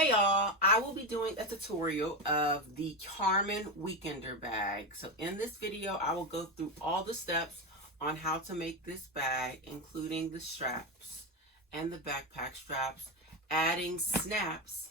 Hey y'all, I will be doing a tutorial of the Carmen Weekender bag. So in this video, I will go through all the steps on how to make this bag, including the straps and the backpack straps, adding snaps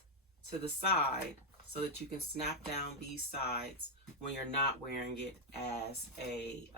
to the side so that you can snap down these sides when you're not wearing it as a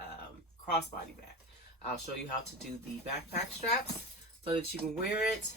crossbody bag. I'll show you how to do the backpack straps so that you can wear it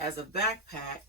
as a backpack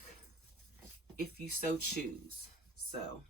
if you so choose. So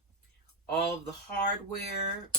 all of the hardware,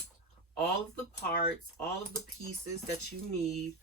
all of the parts, all of the pieces that you need,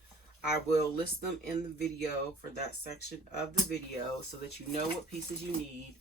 I will list them in the video for that section of the video so that you know what pieces you need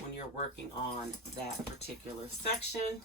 when you're working on that particular section.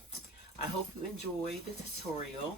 I hope you enjoy the tutorial,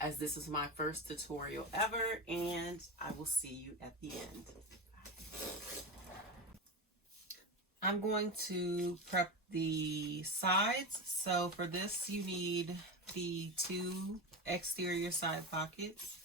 as this is my first tutorial ever, and I will see you at the end. I'm going to prep the sides. So for this, you need the 2 exterior side pockets,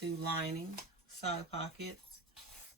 2 lining side pockets,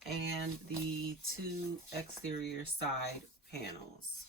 and the 2 exterior side panels.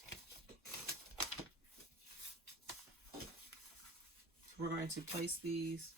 We're going to place these,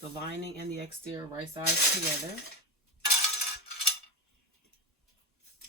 the lining and the exterior right sides together,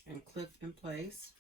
and clip in place.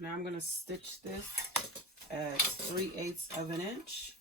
Now I'm going to stitch this at 3/8 of an inch.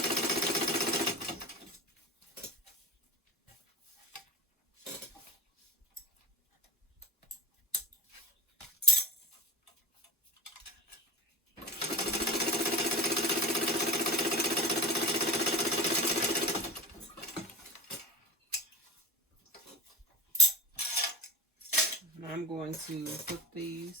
I'm going to put these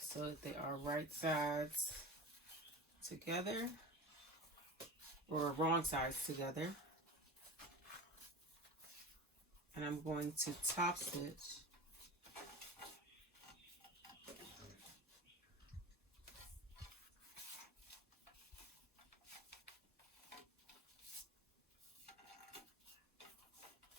so that they are right sides together, or wrong sides together. And I'm going to top stitch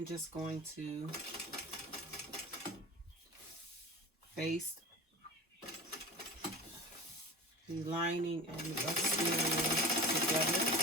I'm just going to baste the lining and the exterior together.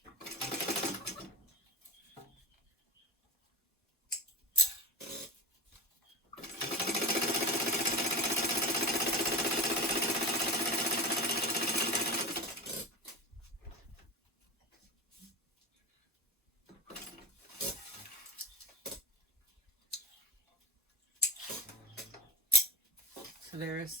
So there's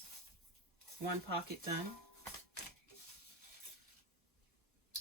one pocket done.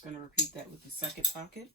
Going to repeat that with the second pocket.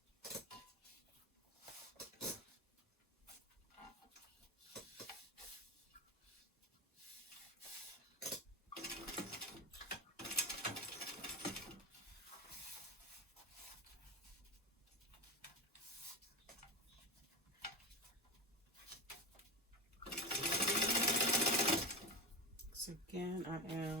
So again, I am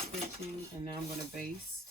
stitching, and now I'm going to baste.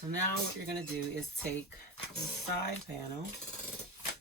So now what you're going to do is take the side panel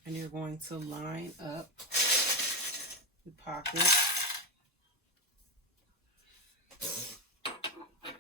and you're going to line up the pocket.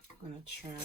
I'm going to trim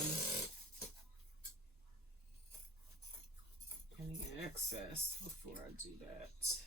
any excess before I do that.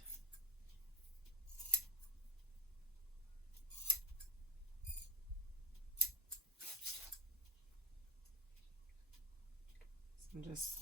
I'm just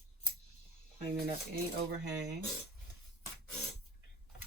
cleaning up any overhang,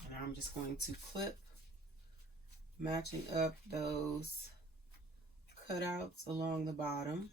and I'm just going to clip, matching up those cutouts along the bottom.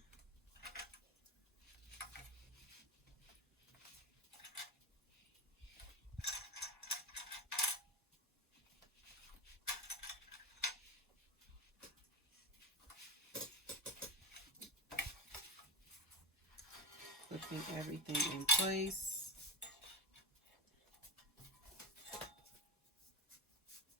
Clipping everything in place.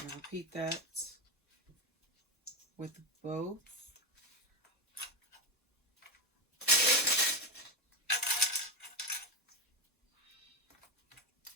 And repeat that with both.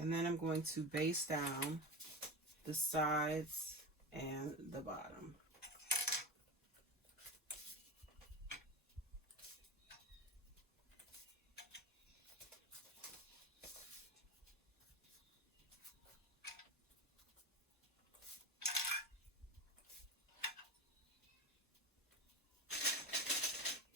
And then I'm going to baste down the sides and the bottom.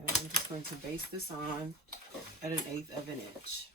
And I'm just going to baste this on at 1/8 of an inch.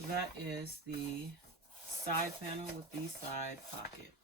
So that is the side panel with the side pocket.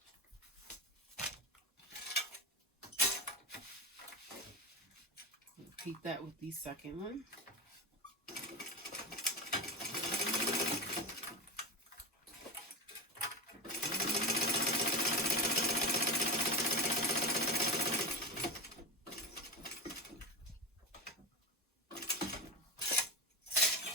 Repeat that with the second one.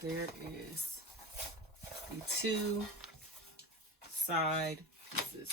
There is the two side pieces.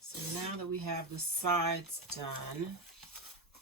So now that we have the sides done,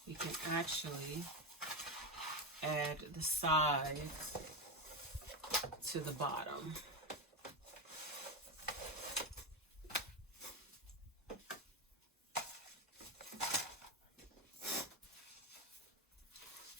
we can actually add the sides to the bottom.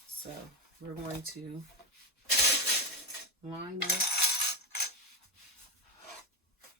So we're going to line up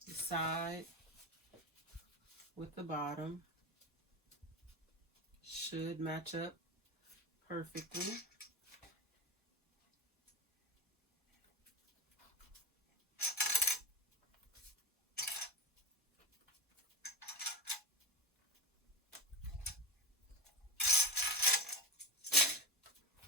the side with the bottom. Should match up perfectly.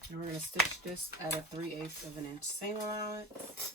And we're going to stitch this at a 3/8 of an inch seam allowance.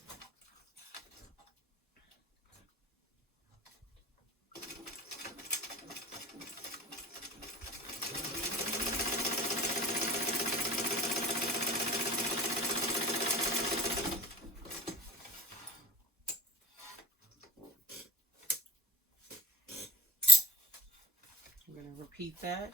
I'm going to repeat that.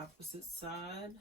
Opposite side.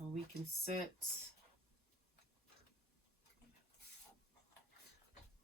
And we can set,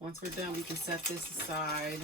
once we're done, we can set this aside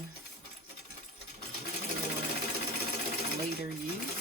for later use.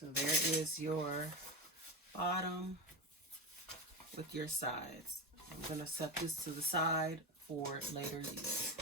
So there is your bottom with your sides. I'm going to set this to the side for later use.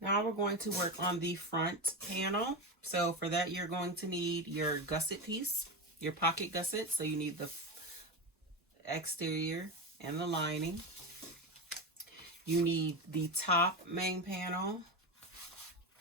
Now we're going to work on the front panel. So for that, you're going to need your gusset piece, your pocket gusset. So you need the exterior and the lining. You need the top main panel,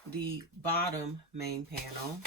the bottom main panel.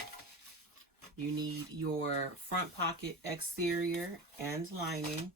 You need your front pocket exterior and lining.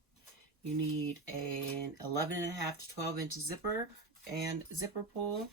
You need an 11.5 to 12-inch zipper and zipper pull.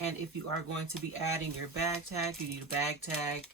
And if you are going to be adding your bag tag, you need a bag tag.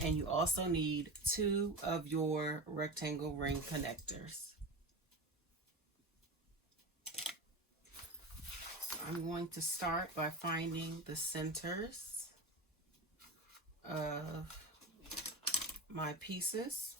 And you also need 2 of your rectangle ring connectors. So I'm going to start by finding the centers of my pieces.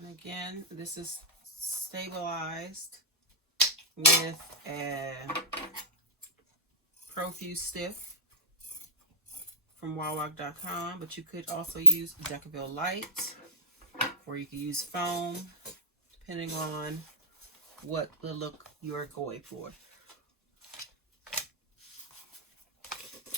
And again, this is stabilized with a Profuse Stiff from Wowwalk.com, but you could also use Decaville Light, or you could use foam. depending on what the look you're going for.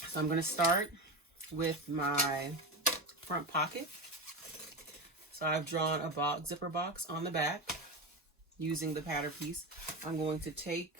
So I'm going to start with my front pocket. So I've drawn a zipper box on the back using the pattern piece. I'm going to take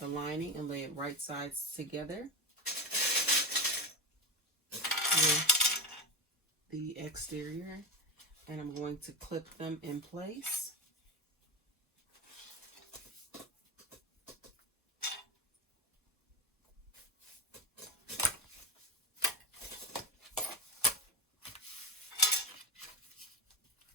the lining and lay it right sides together with the exterior, and I'm going to clip them in place.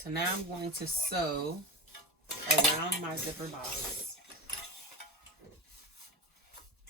So now I'm going to sew around my zipper box.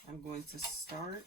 I'm going to start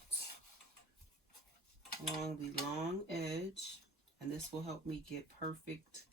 along the long edge, and this will help me get perfect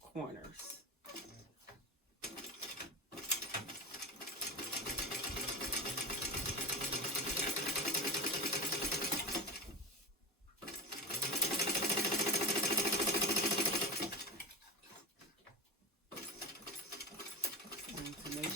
corners.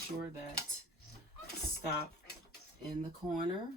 Sure that stop in the corner.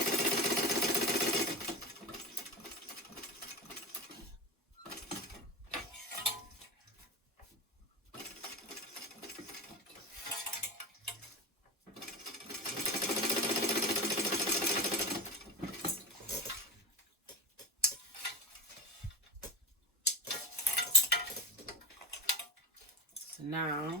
So now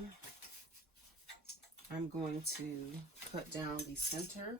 I'm going to cut down the center,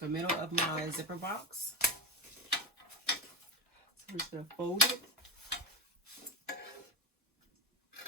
the middle of my zipper box. So I'm just going to fold it,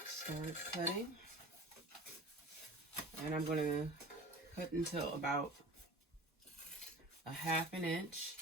start cutting, and I'm going to cut until about a ½ inch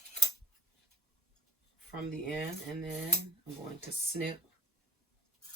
from the end, and then I'm going to snip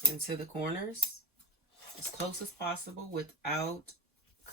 into the corners as close as possible without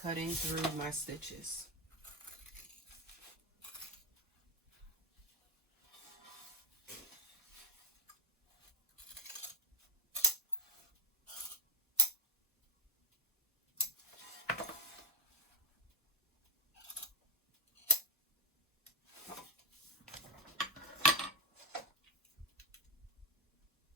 cutting through my stitches.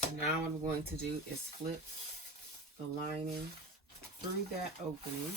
So now what I'm going to do is flip the lining through that opening.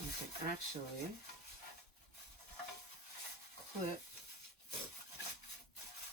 You can actually clip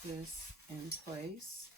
this in place.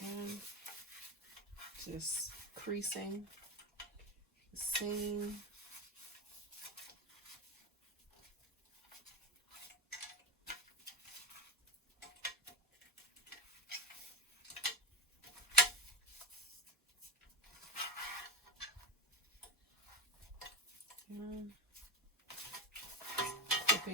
And just creasing the seam.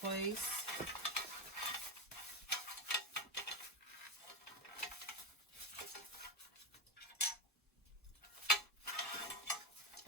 place.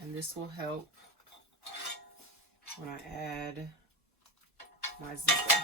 And this will help when I add my zipper.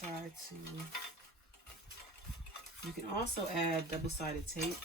Try to, you can also add double-sided tape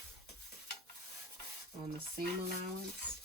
on the seam allowance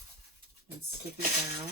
and stick it down.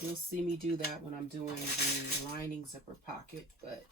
You'll see me do that when I'm doing the lining zipper pocket, but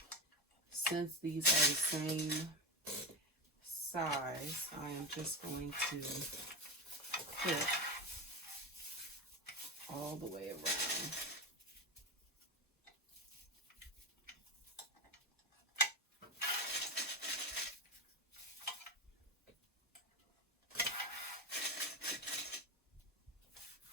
since these are the same size, I am just going to put all the way around.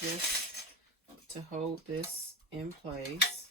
Just to hold this in place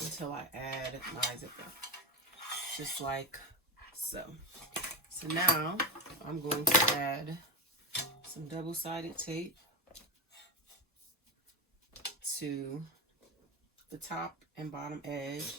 until I add my zipper, just like so. So now I'm going to add some double-sided tape to the top and bottom edge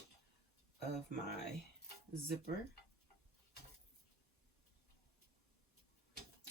of my zipper.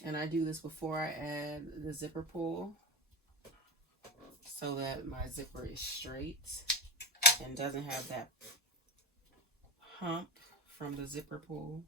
And I do this before I add the zipper pull so that my zipper is straight and doesn't have that hump from the zipper pull.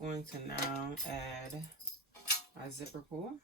Going to now add my zipper pull.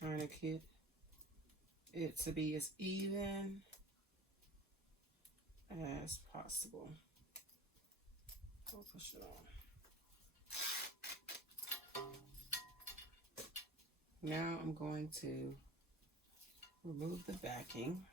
Trying to get it to be as even as possible. I'll push it on. Now I'm going to remove the backing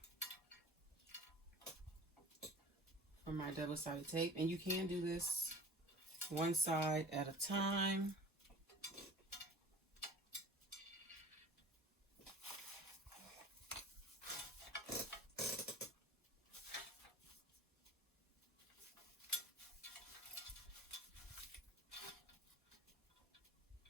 from my double-sided tape, and you can do this one side at a time.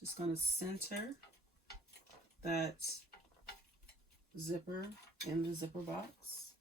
Just going to center that zipper in the zipper box.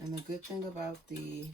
And the good thing about the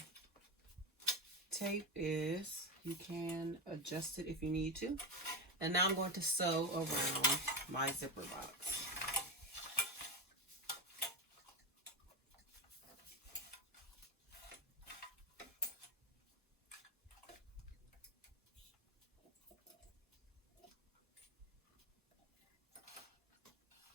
tape is you can adjust it if you need to. And now I'm going to sew around my zipper box.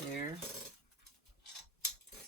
there.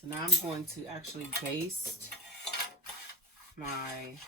So now I'm going to actually baste my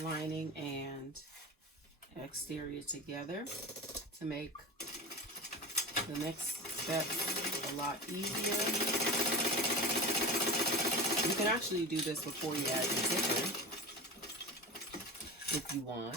lining and exterior together to make the next step a lot easier. You can actually do this before you add the zipper if you want.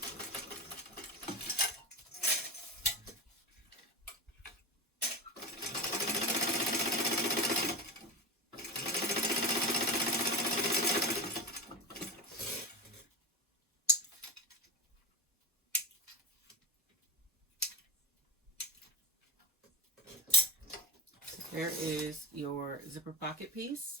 There is your zipper pocket piece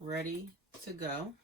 ready to go.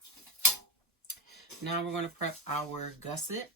Now we're going to prep our gusset.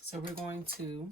So we're going to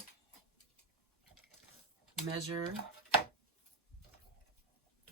measure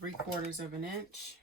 3/4 of an inch.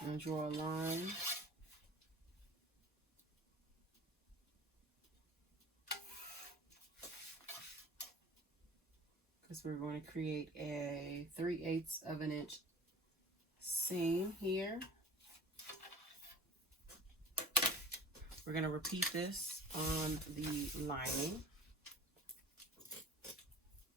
And draw a line. Because we're going to create a 3/8 of an inch seam here. We're going to repeat this on the lining.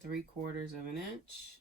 Three-quarters of an inch.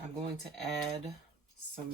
I'm going to add some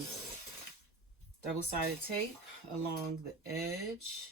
double-sided tape along the edge.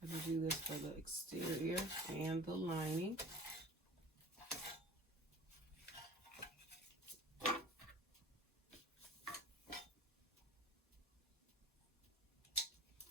I'm going to do this for the exterior and the lining.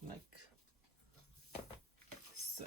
Like so.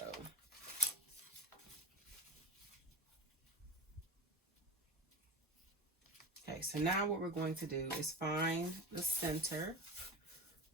Okay, so now what we're going to do is find the center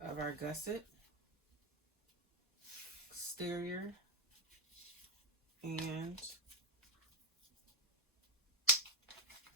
of our gusset, exterior, and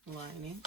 lining.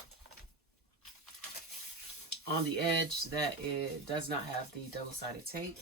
On the edge that it does not have the double-sided tape,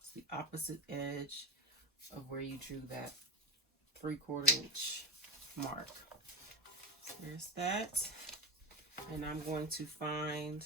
it's the opposite edge of where you drew that 3/4 inch mark. So there's that. And I'm going to find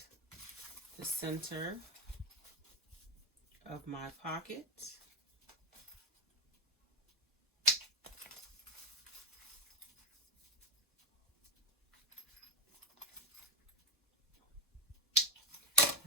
the center of my pocket.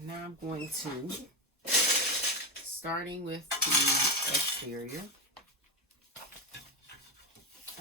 Now I'm going to, starting with the exterior,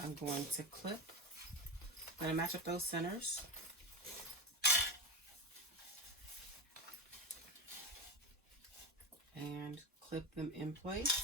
I'm going to clip. I'm going to match up those centers. And clip them in place.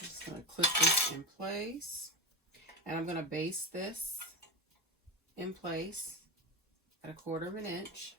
Just going to clip this in place, and I'm going to base this in place at 1/4 inch.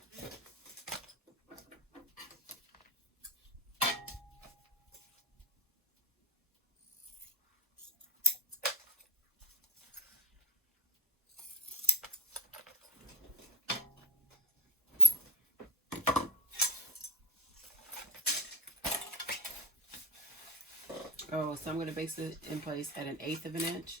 Oh, so I'm going to base it in place at 1/8 inch.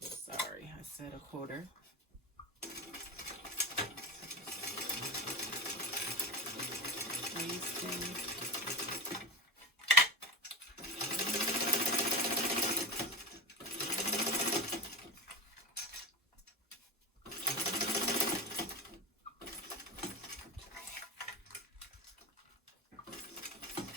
Sorry, I said 1/4.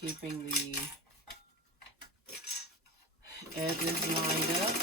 Keeping the edges lined up.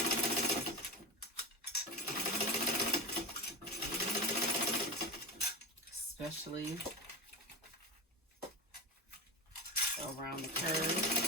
Especially around the curve.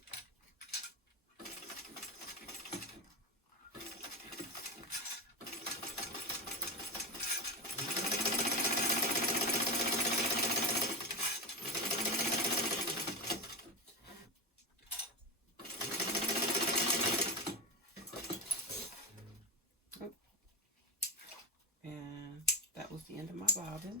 And that was the end of my bobbin.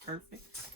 Perfect.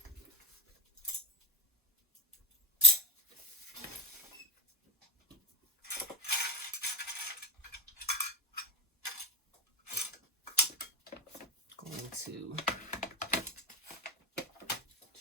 Going to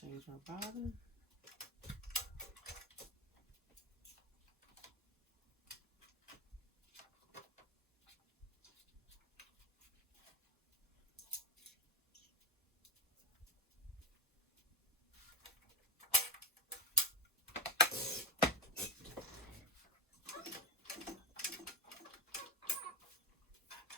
change my bobbin.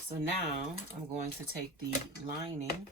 So now I'm going to take the lining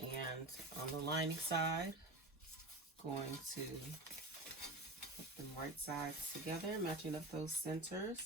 and on the lining side, going to put them right sides together, matching up those centers.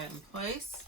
that in place.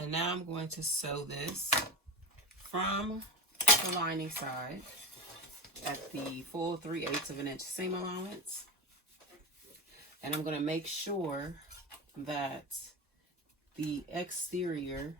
And now I'm going to sew this from the lining side at the full 3/8 of an inch seam allowance. And I'm going to make sure that the exterior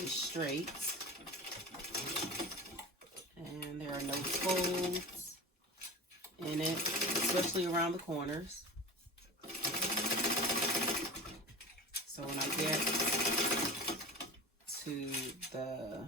is straight and there are no folds in it, especially around the corners. So when I get to the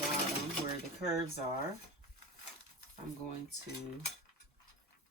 bottom where the curves are, I'm going to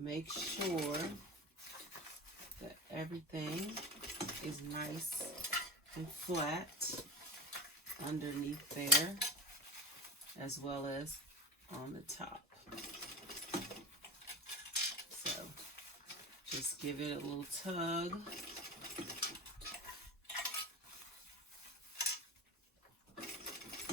make sure that everything is nice and flat underneath there, as well as on the top. So just give it a little tug.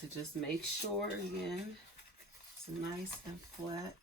To just make sure again it's nice and flat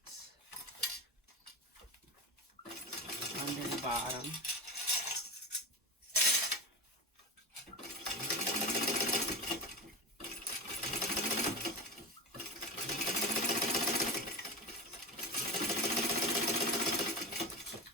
under the bottom.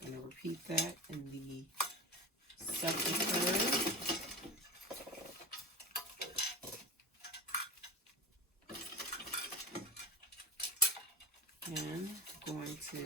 I'm going to repeat that in the second curve. And going to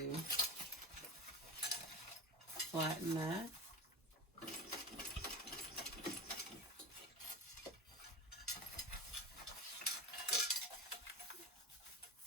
flatten that.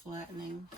Flattening.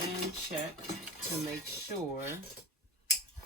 And check to make sure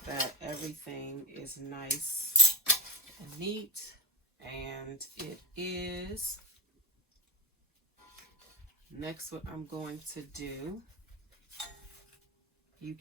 that everything is nice and neat, and it is. Next, what I'm going to do, I'm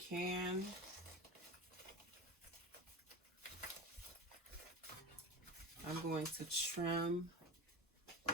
going to trim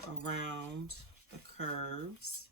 around the curves.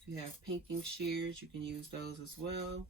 If you have pinking shears, you can use those as well.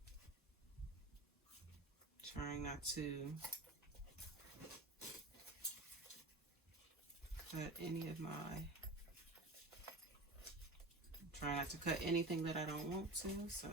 Trying not to cut trying not to cut anything that I don't want to, so.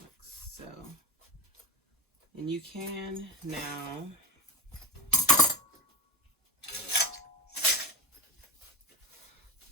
Like so. And you can now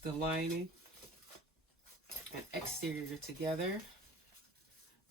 the lining and exterior together,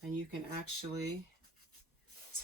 and you can actually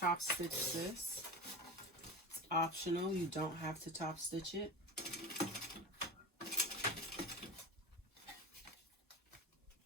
top stitch this. It's optional, you don't have to top stitch it.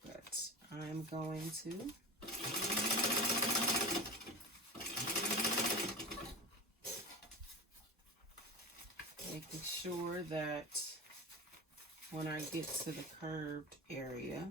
But I'm going to. Making sure that when I get to the curved area,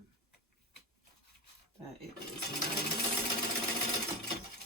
that it is nice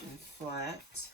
and flat.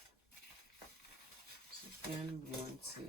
So again, I'm going to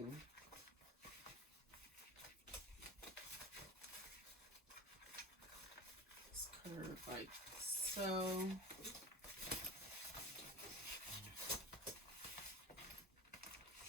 just curve like so.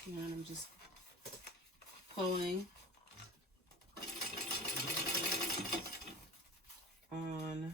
And I'm just pulling on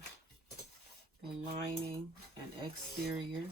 the lining and exterior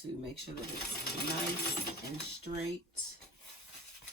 to make sure that it's nice and straight,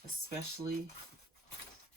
especially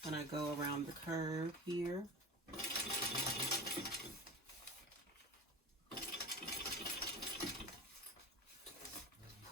when I go around the curve here.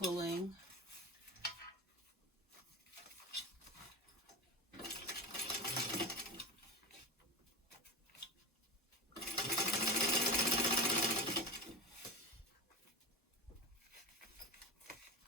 Pulling.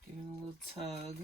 Giving a little tug.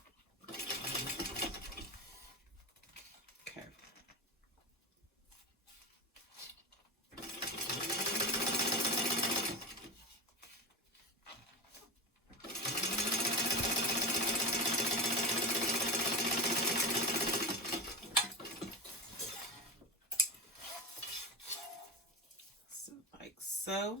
Like so.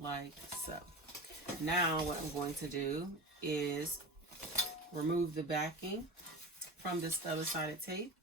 Like so. Now what I'm going to do is remove the backing from this double-sided tape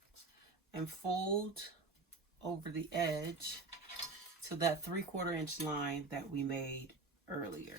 and fold over the edge to that 3/4 inch line that we made earlier,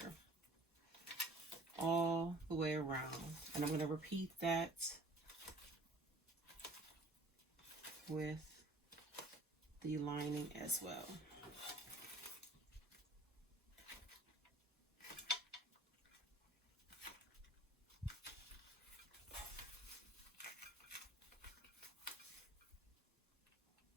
all the way around. And I'm going to repeat that with the lining as well.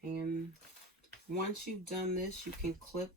And once you've done this, you can clip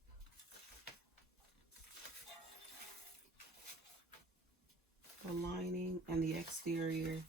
the lining and the exterior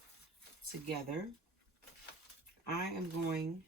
together. I am going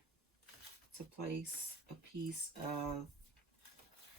to place a piece of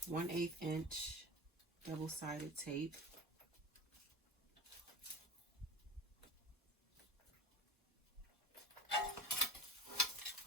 1/8 inch double-sided tape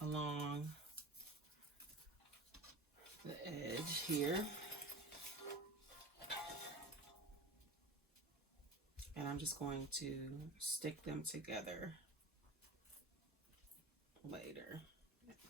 along the edge here, and I'm just going to stick them together later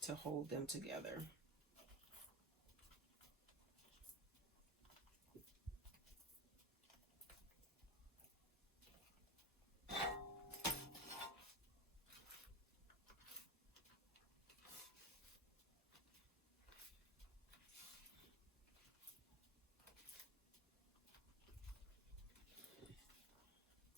to hold them together.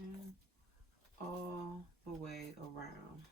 And all the way around.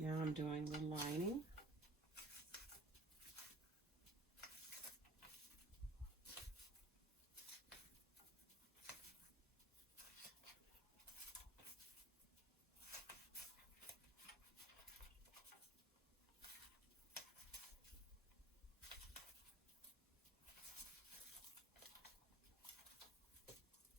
Now I'm doing the lining.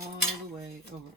all the way around.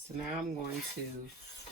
So now I'm going to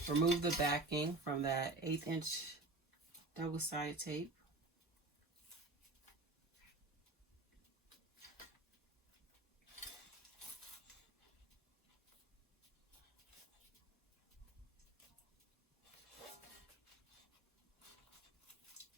remove the backing from that 1/8 inch double-sided tape.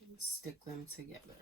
And stick them together.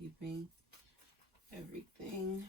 Keeping everything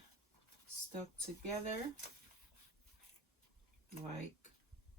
stuck together like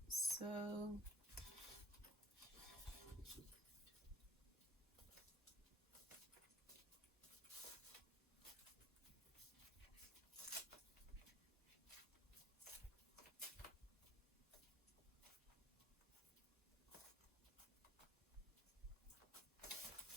so.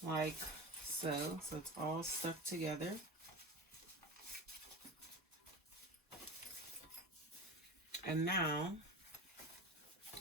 Like so. So it's all stuck together. And now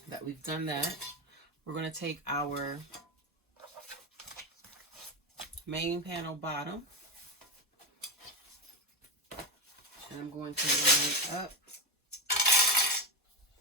that we've done that, we're going to take our main panel bottom and I'm going to line up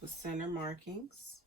the center markings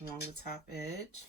along the top edge.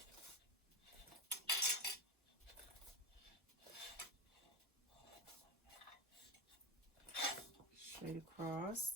Straight across.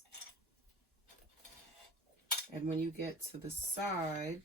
And when you get to the sides,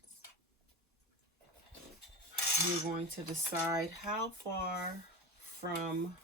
you're going to decide how far from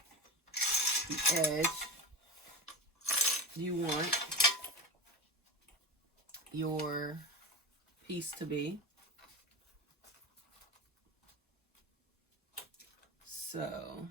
the edge you want your piece to be. So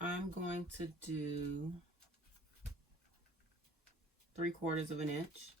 I'm going to do 3/4 of an inch.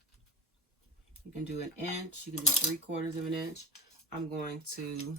You can do an inch, you can do 3/4 of an inch. I'm going to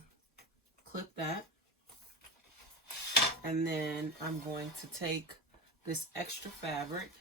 clip that. And then I'm going to take this extra fabric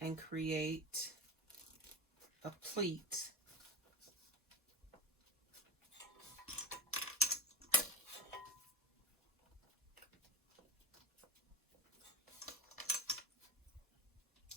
and create a pleat.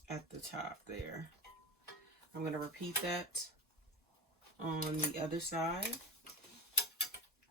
At the top there. I'm going to repeat that on the other side.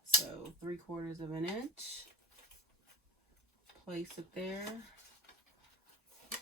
So 3/4 of an inch. Place it there.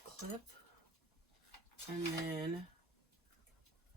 Clip. And then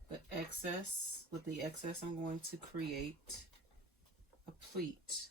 the excess, with the excess, I'm going to create a pleat.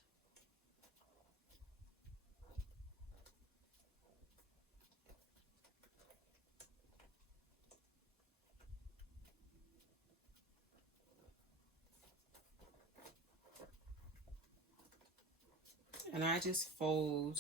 And I just fold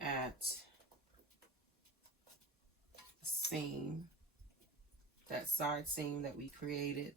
at the seam, that side seam that we created.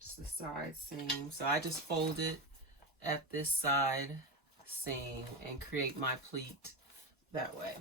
Just the side seam. So I just fold it at this side seam and create my pleat that way.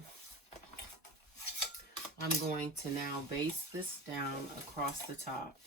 I'm going to now baste this down across the top.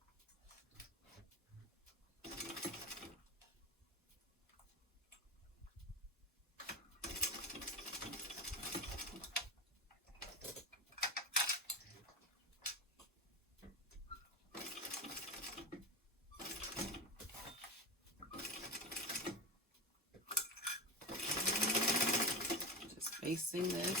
Facing this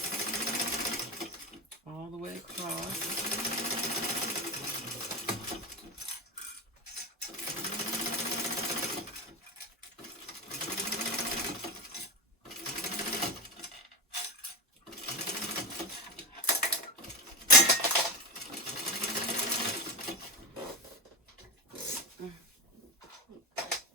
all the way across.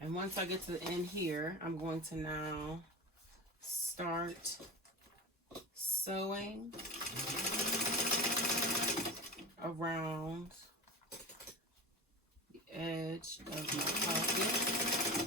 And once I get to the end here, I'm going to now start sewing around the edge of my pocket.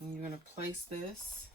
And you're going to place this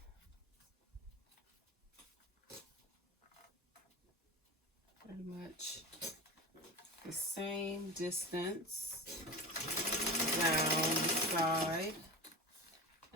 pretty much the same distance down the side,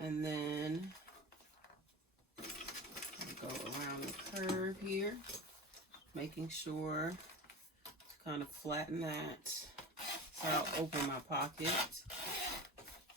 and then go around the curve here, making sure to kind of flatten that. So I'll open my pocket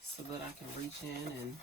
so that I can reach in and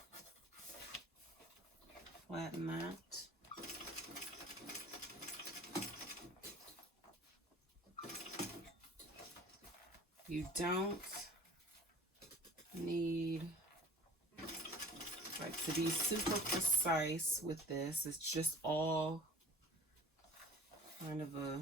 flatten that. You don't need to be super precise with this. It's just all kind of a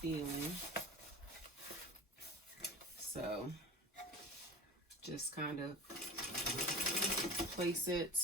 feeling. So just kind of place it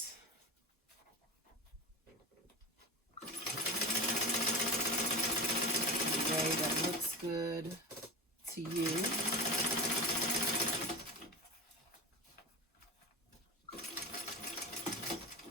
in a way that looks good to you.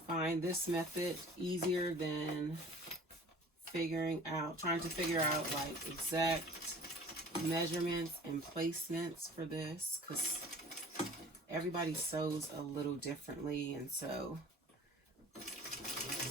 Find this method easier than trying to figure out like exact measurements and placements for this, because everybody sews a little differently, and so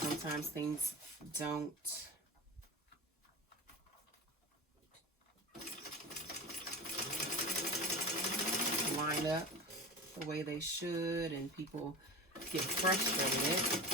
sometimes things don't line up the way they should, and people get frustrated.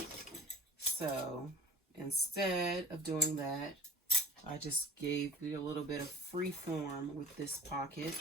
So instead of doing that, I just gave you a little bit of free form with this pocket.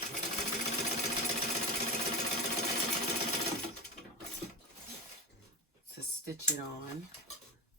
To stitch it on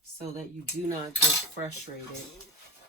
so that you do not get frustrated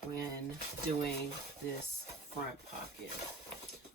when doing this front pocket.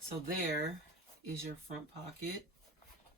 So there is your front pocket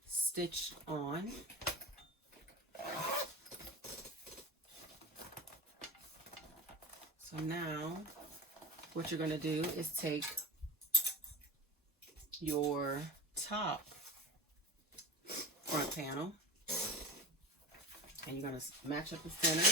stitched on. So now what you're going to do is take your top front panel and you're going to match up the center.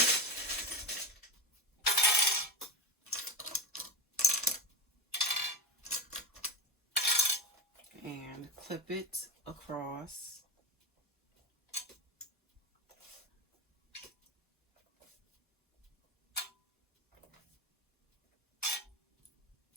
And clip it across.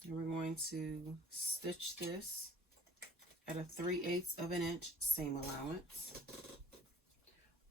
And we're going to stitch this at a 3/8 of an inch seam allowance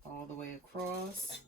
all the way across.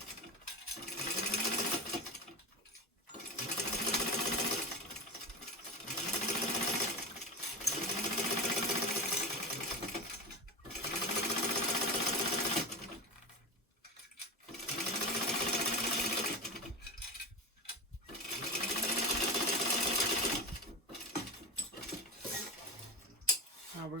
We're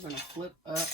going to flip up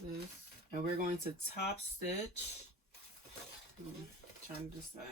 this, and we're going to top stitch Turn this side.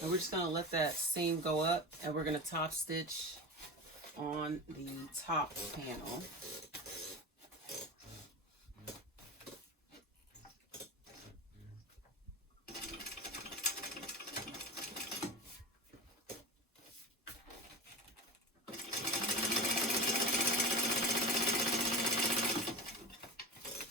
And we're just gonna let that seam go up, and we're gonna top stitch on the top panel.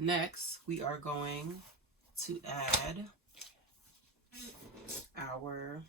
Next, we are going to add our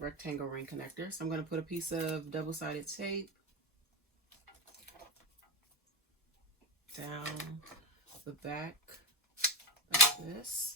rectangle ring connector. So I'm going to put a piece of double-sided tape down the back of this.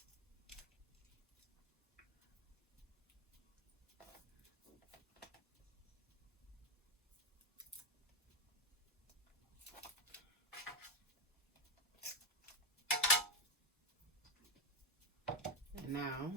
Now,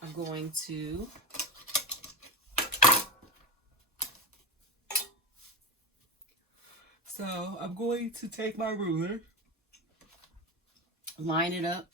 I'm going to take my ruler, line it up.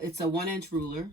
It's a 1-inch ruler,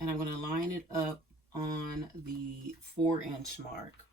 and I'm going to line it up on the 4-inch mark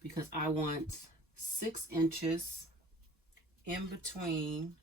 because I want 6 inches in between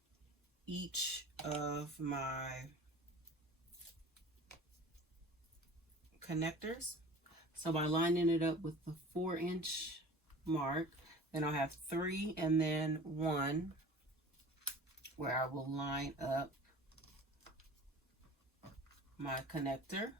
each of my connectors. So by lining it up with the 4-inch mark, then I'll have 3 and then 1 where I will line up my connector.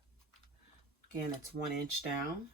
Again, it's 1 inch down.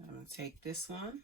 I'm going to take this one,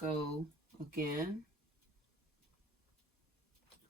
go again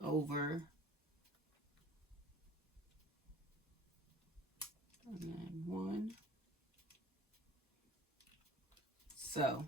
over, and then 1. So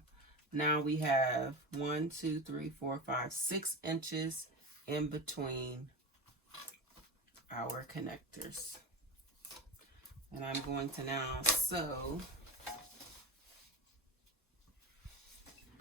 now we have 1, 2, 3, 4, 5, 6 inches in between our connectors. And I'm going to now sew.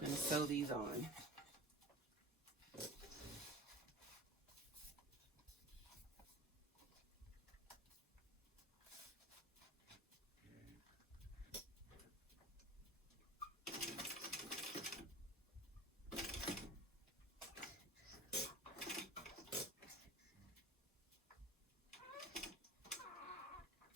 I'm going to sew these on.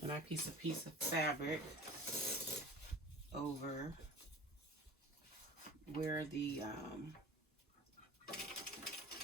And I piece a piece of fabric over where the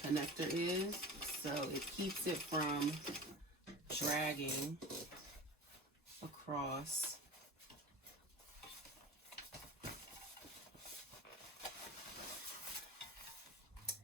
connector is, so it keeps it from dragging across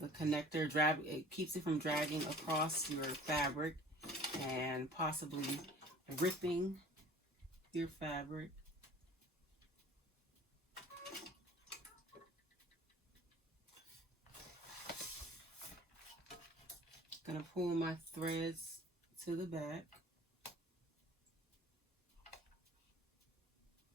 the connector. It keeps it from dragging across your fabric and possibly ripping your fabric. Gonna pull my threads to the back.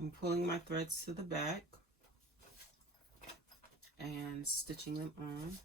I'm pulling my threads to the back and stitching them on.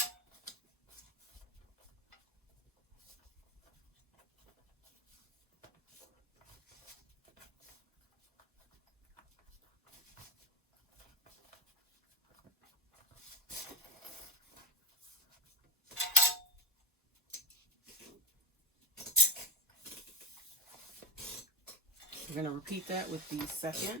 We're going to repeat that with the second.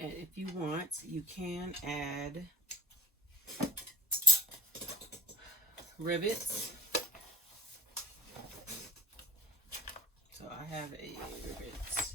And if you want, you can add rivets. So I have a rivet,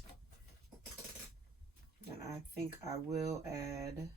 and I think I will add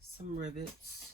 some rivets.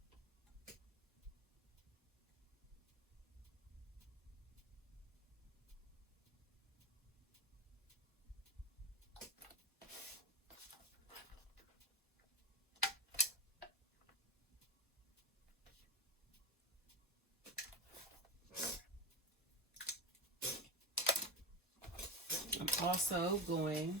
I'm also going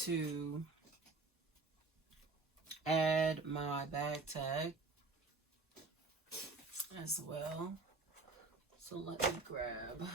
to add my bag tag as well. So let me grab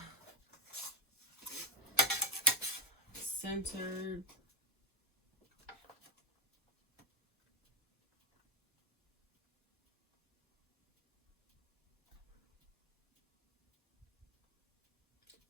centered.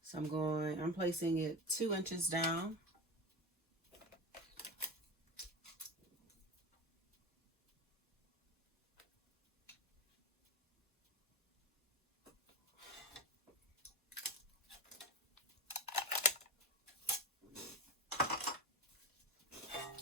So I'm placing it 2 inches down.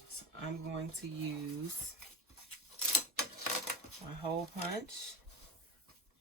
So I'm going to use my hole punch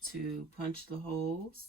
to punch the holes.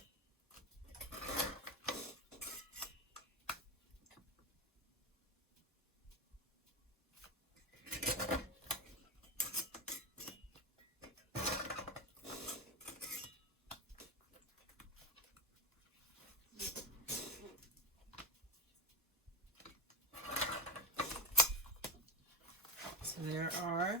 There are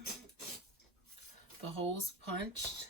the holes punched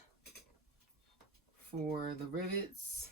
for the rivets.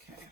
Okay.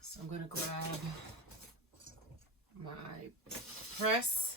So I'm going to grab my press.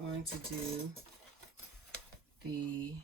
Going to do the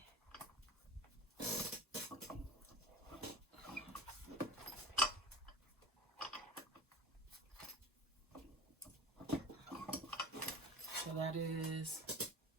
so that is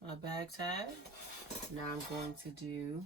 my bag tag. Now I'm going to do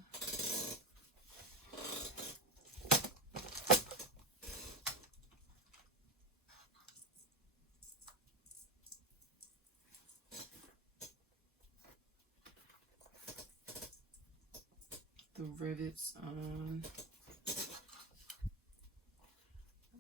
the rivets on,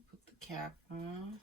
put the cap on.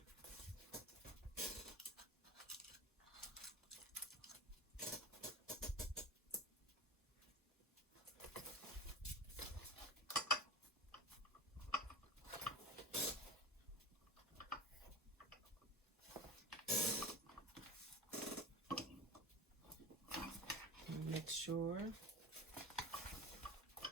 And make sure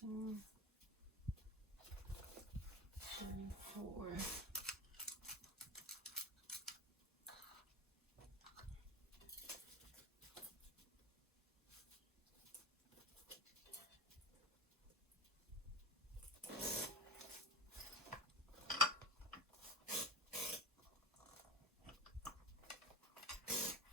two, 3, 4.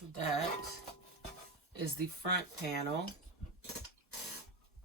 So that is the front panel.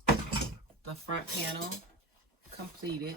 The front panel completed.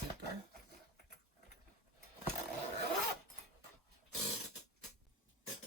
Zipper.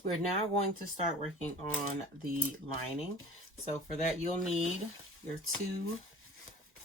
We're now going to start working on the lining. So for that, you'll need your 2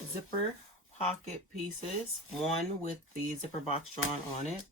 zipper pocket pieces, one with the zipper box drawn on it.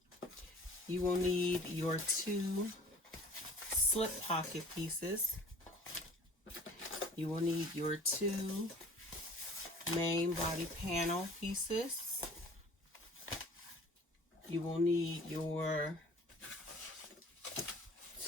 You will need your 2 slip pocket pieces. You will need your 2 main body panel pieces. You will need your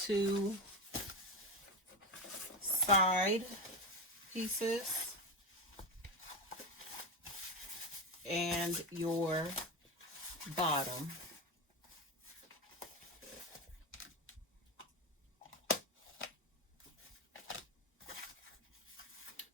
2 side pieces and your bottom.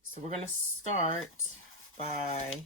So we're going to start by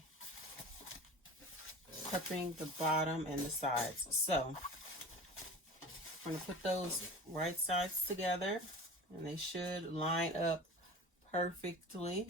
prepping the bottom and the sides. So I'm going to put those right sides together and they should line up perfectly.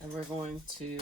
And we're going to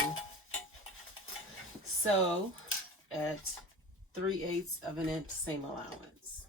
sew at 3/8 of an inch seam allowance.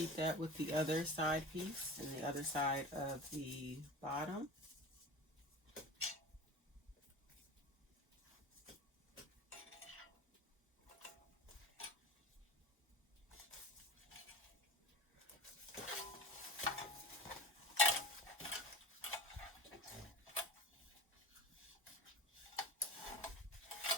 repeat that with the other side piece and the other side of the bottom.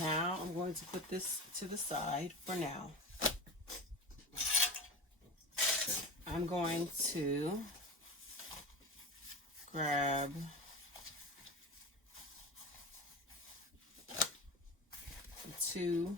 Now I'm going to put this to the side for now. I'm going to grab the 2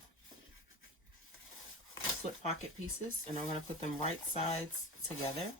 slip pocket pieces and I'm going to put them right sides together.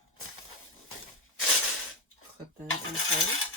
Clip them in place.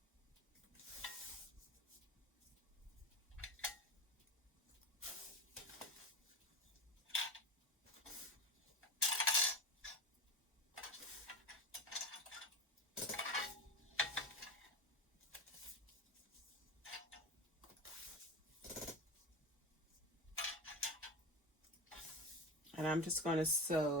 And I'm just going to sew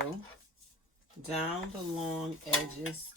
down the long edges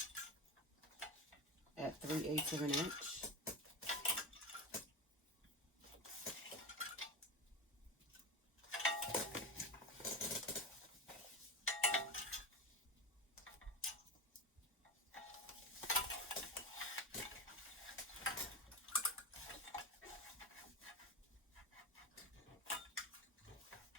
at 3/8 of an inch.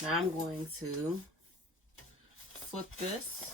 Now I'm going to flip this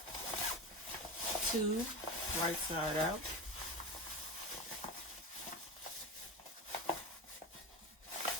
to right side out.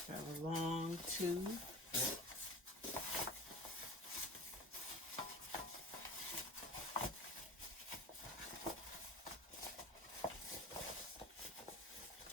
Got a long tube.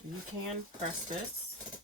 You can press this.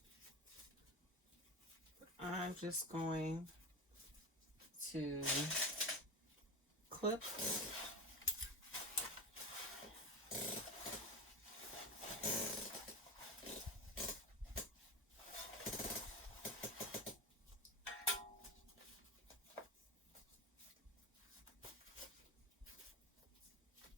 I'm just going to clip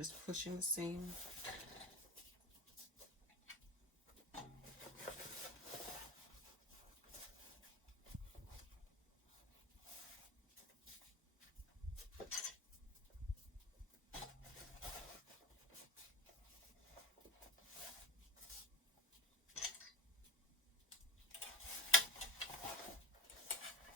just pushing the seam.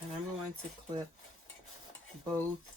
And I'm going to clip both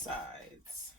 sides.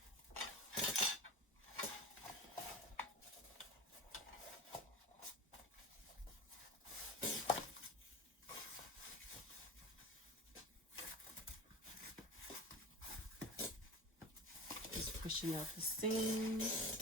Just pushing out the seams.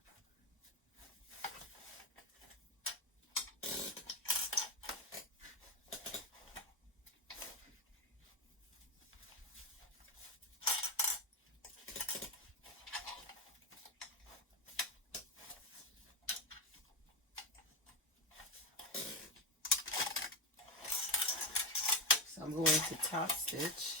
I'm going to top stitch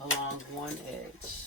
along one edge.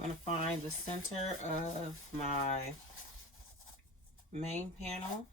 I'm going to find the center of my main panel.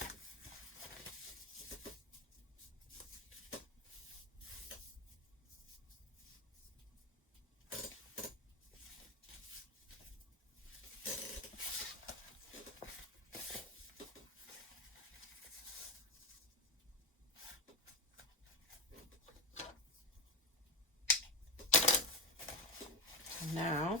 Now,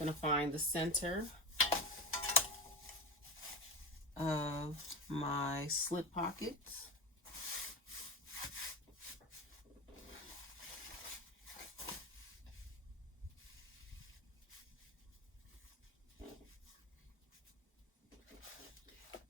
I'm going to find the center of my slip pockets.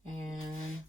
And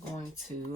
going to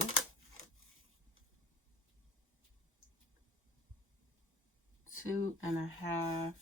two and a half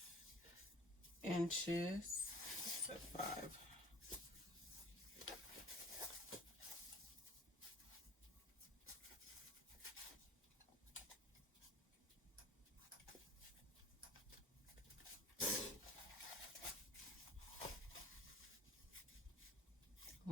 inches, so 5.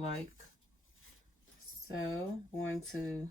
like so. Going to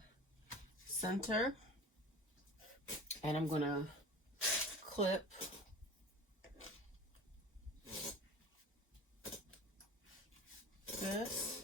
center, and I'm going to clip this,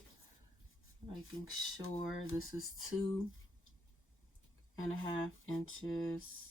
making sure this is 2.5 inches.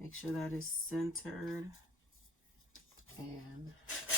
Make sure that is centered, and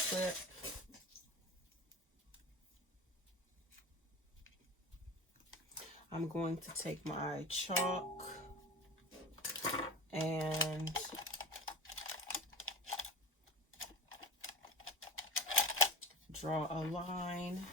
clip. I'm going to take my chalk and draw a line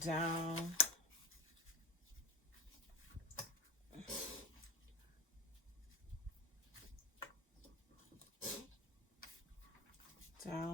down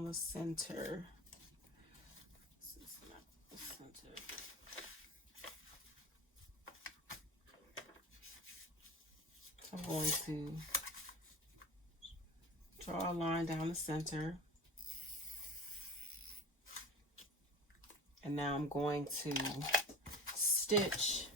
the center. This is not the center. I'm going to draw a line down the center. And now I'm going to stitch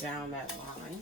down that line.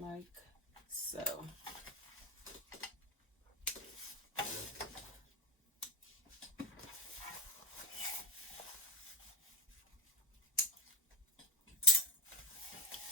Like so.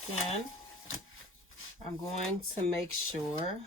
Again, I'm going to make sure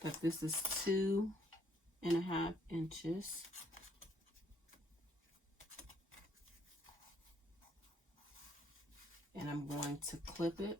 that this is 2.5 inches. And I'm going to clip it,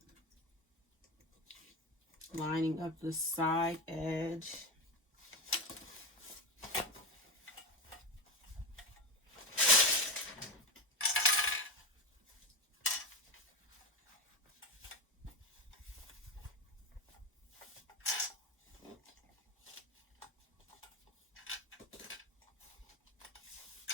lining up the side edge.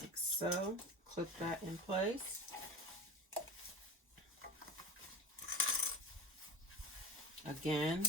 Like so. Clip that in place. Again,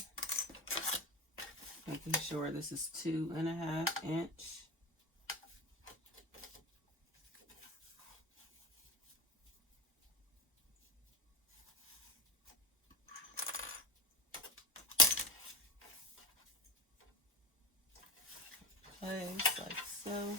making sure this is 2.5 inch. Place like so.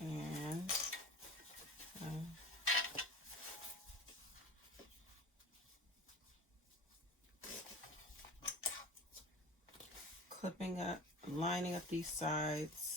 And clipping up, lining up these sides.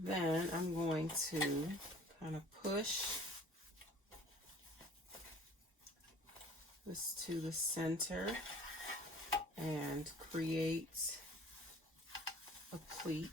Then I'm going to kind of push this to the center and create a pleat.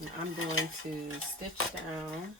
And I'm going to stitch down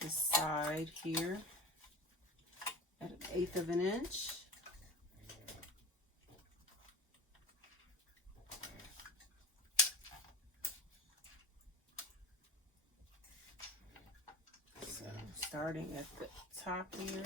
the side here at 1/8 of an inch. So starting at the top here.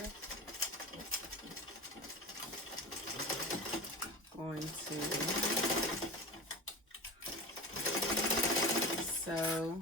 sew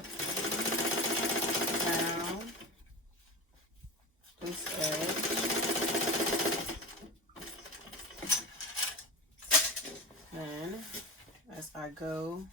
down this edge, and as I go,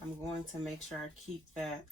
I'm going to make sure I keep that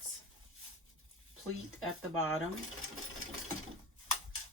pleat at the bottom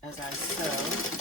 as I sew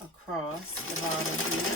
across the bottom here.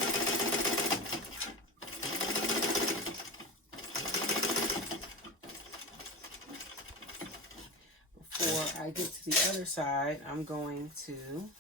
Before I get to the other side, I'm going to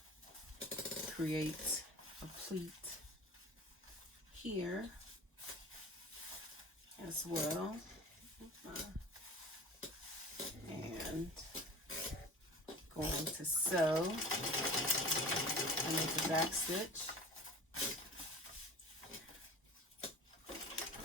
create a pleat here as well. And going to sew and make a back stitch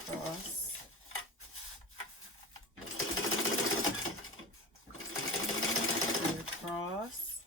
across, across,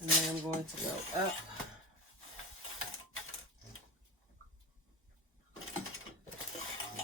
and then I'm going to go up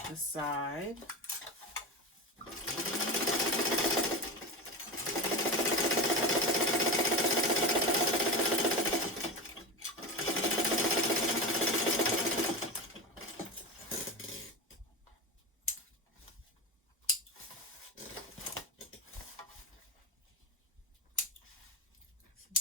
the side.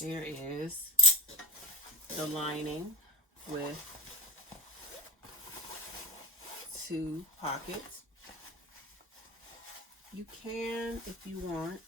There is the lining with 2 pockets. You can, if you want,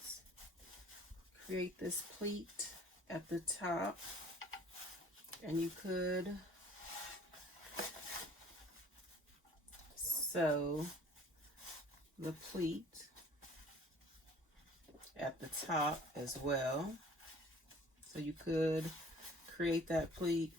create this pleat at the top, and you could sew the pleat at the top as well. So you could create that pleat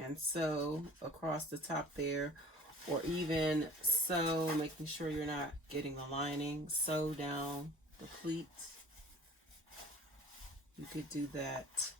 and sew across the top there, or even sew, making sure you're not getting the lining, sew down the pleat. You could do that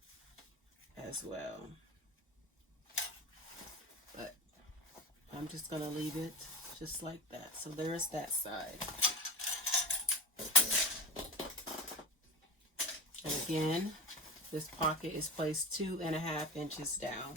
as well. But I'm just going to leave it just like that. So there's that side. And again, this pocket is placed 2.5 inches down.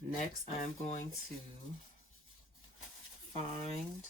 Next, I'm going to find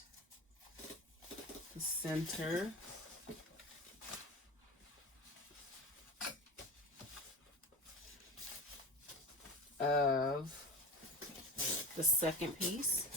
the center of the second piece.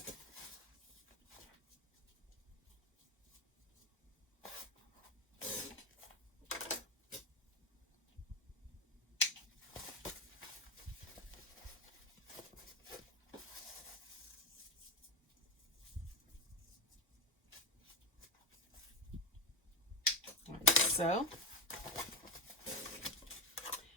So,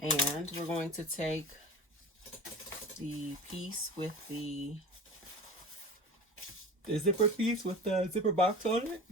and we're going to take the piece with the zipper piece with the zipper box on it.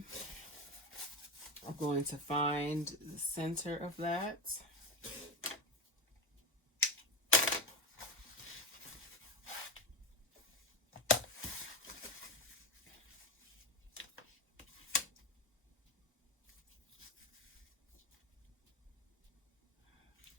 I'm going to find the center of that.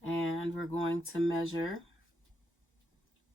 And we're going to measure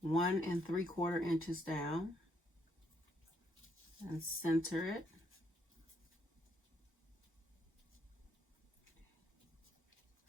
1 3/4 inches down and center it.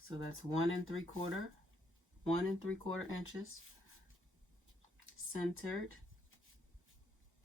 So that's 1 3/4 inches centered.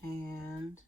And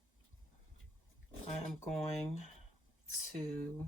I am going to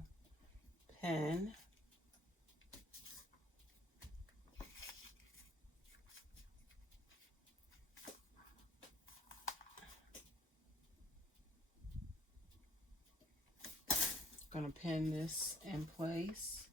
pin this in place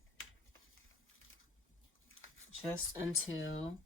just until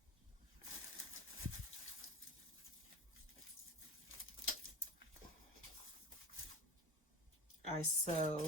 I sew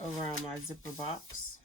around my zipper box.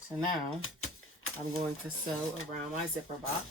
So now I'm going to sew around my zipper box.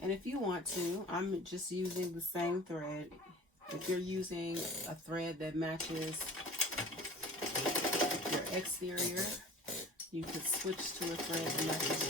And if you want to, I'm just using the same thread. If you're using a thread that matches your exterior, you could switch to a thread that matches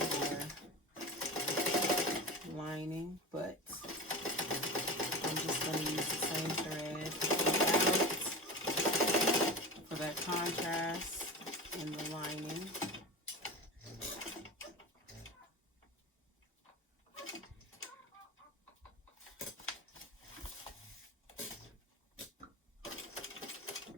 your lining, but I'm just going to use the same thread for that contrast in the lining.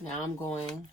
Now I'm going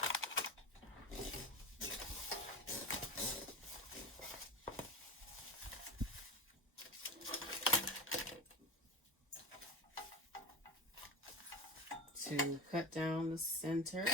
to cut down the center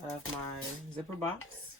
of my zipper box,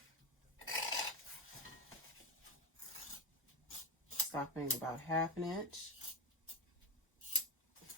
stopping about 1/2 inch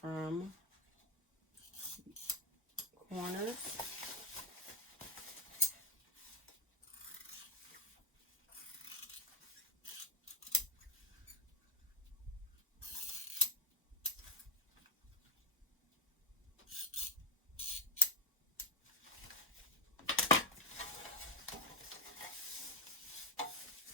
from corners.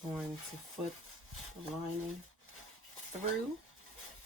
Going to flip the lining through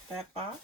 that box.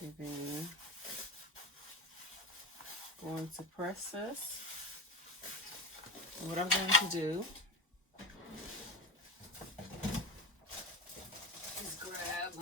And then going to press this. And what I'm going to do is grab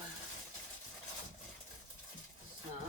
some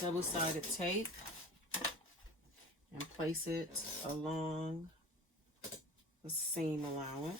double-sided tape and place it along the seam allowance.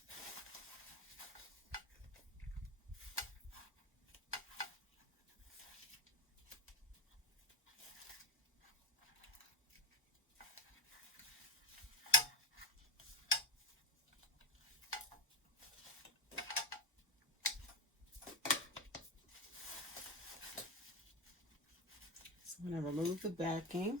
I'm going to remove the backing.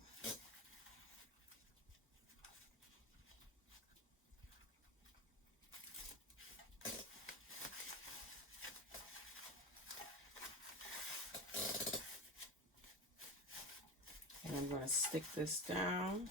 And I'm going to stick this down,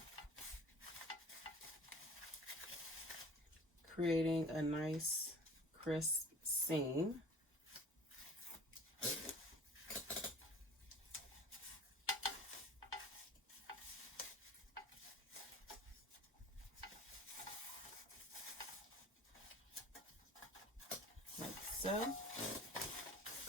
creating a nice crisp seam. Like so.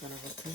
Gonna repeat.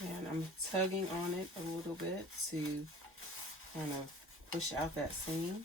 And I'm tugging on it a little bit to kind of push out that seam.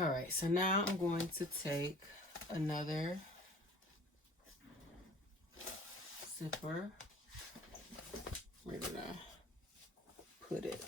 All right, so now I'm going to take another zipper. We're gonna put it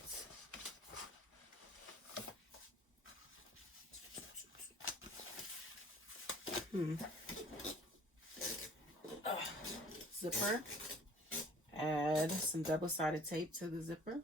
zipper. Add some double-sided tape to the zipper.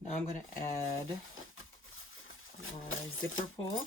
Now I'm going to add my zipper pull.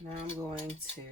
Now I'm going to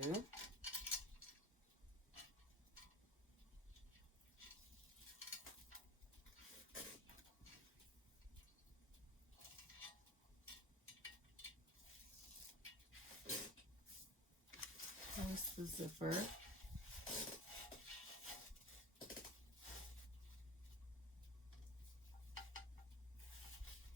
close the zipper.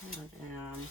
I am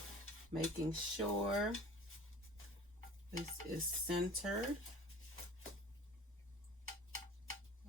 making sure this is centered.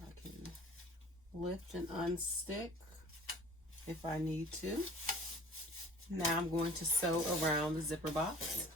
I can lift and unstick if I need to. Now I'm going to sew around the zipper box.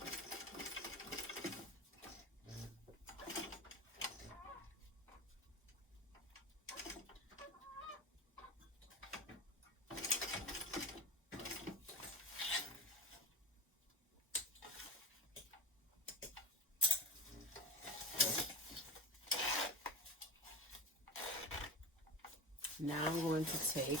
Now I'm going to take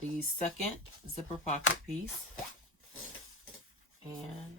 the second zipper pocket piece and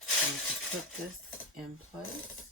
I'm going to put this in place.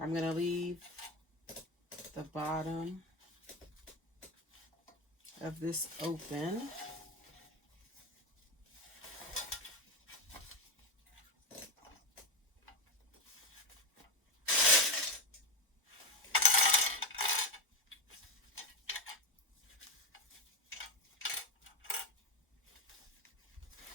I'm going to leave the bottom of this open.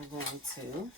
We're going to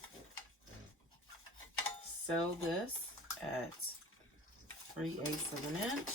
sew this at 3/8 of an inch.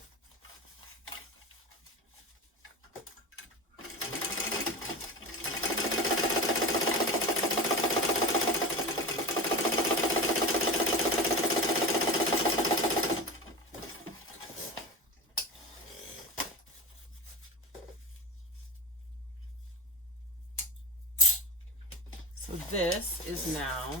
So this is now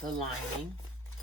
the lining.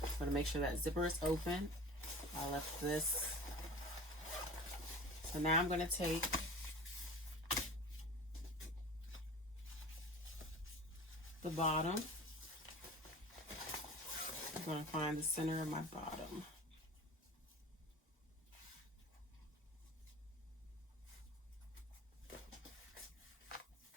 I'm going to make sure that zipper is open. I left this. So now I'm going to take the bottom. I'm going to find the center of my bottom.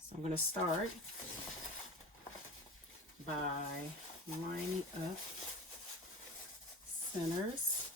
So I'm going to start by lining up centers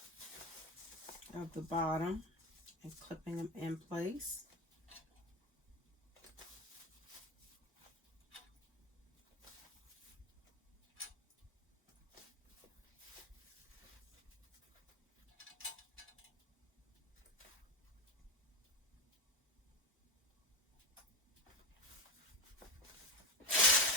of the bottom and clipping them in place.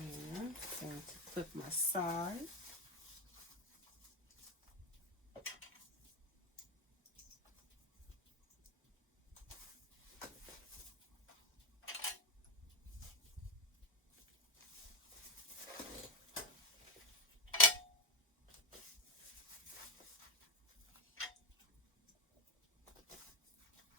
And I'm going to clip my side.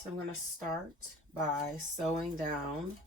So I'm going to start by sewing down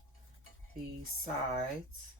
the sides.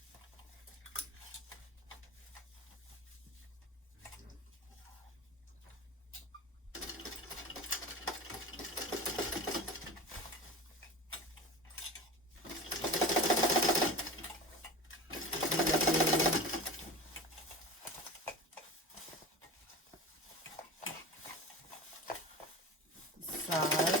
Side,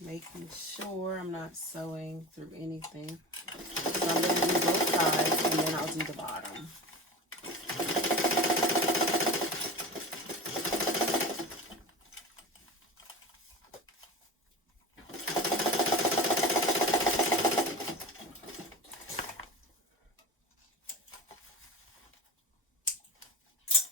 making sure I'm not sewing through anything. So I'm going to do both sides and then I'll do the bottom.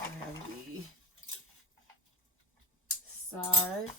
I have the side.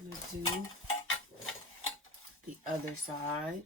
I'm going to do the other side.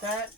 That,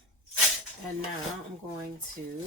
and now I'm going to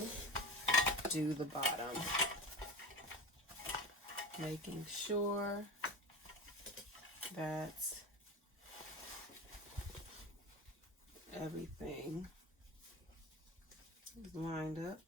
do the bottom, making sure that everything is lined up.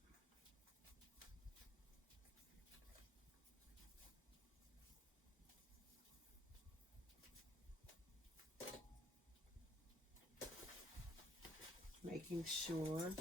Making sure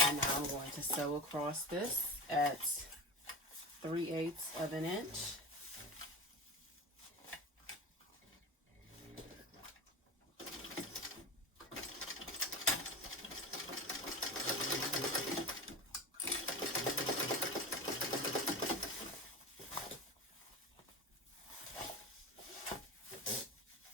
and now I'm going to sew across this at 3/8 of an inch.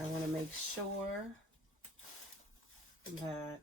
I want to make sure that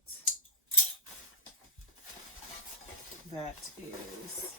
that is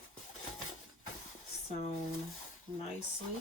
sewn nicely.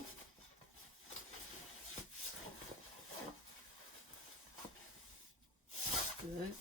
Good.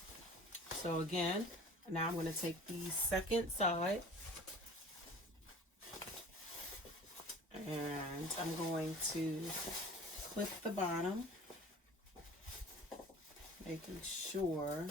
So again, now I'm going to take the second side and I'm going to clip the bottom, making sure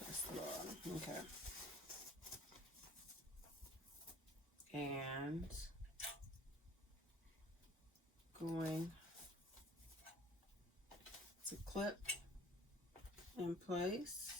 that's the bottom. Okay. And going to clip in place.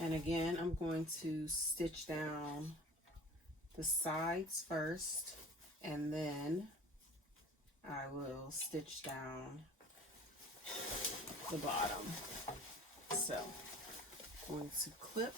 And again, I'm going to stitch down the sides first, and then I will stitch down the bottom. So, I'm going to clip.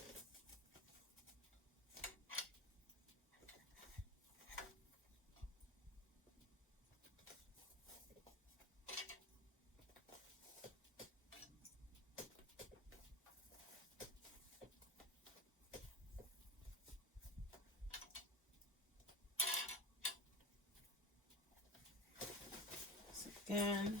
again,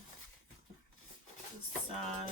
this side.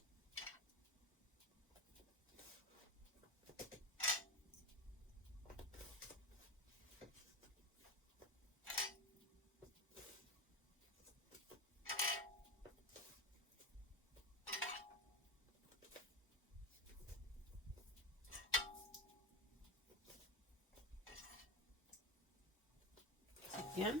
Again,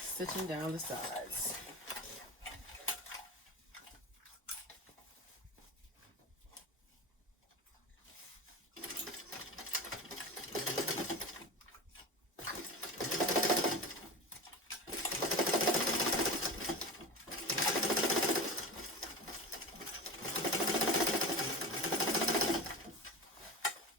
stitching down the sides.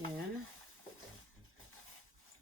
Again,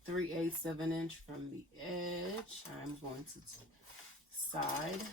3/8 of an inch from the edge. I'm going to side.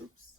Oops.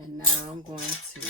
And now I'm going to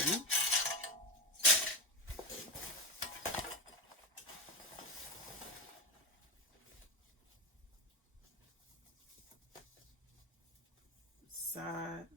side.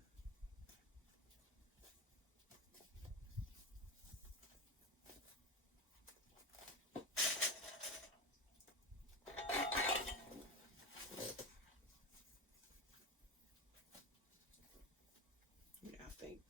I think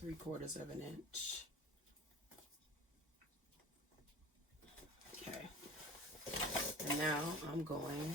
3/4 of an inch. Okay. And now I'm going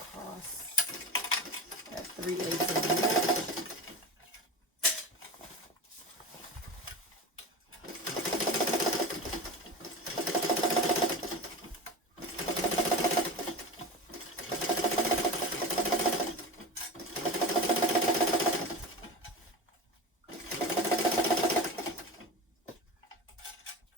across at 3/8 of an inch.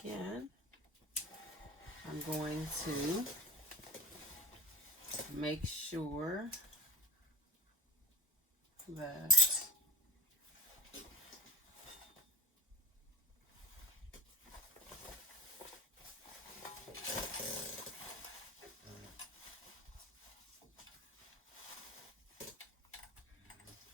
Again, I'm going to make sure that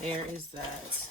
there is that.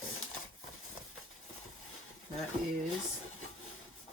That is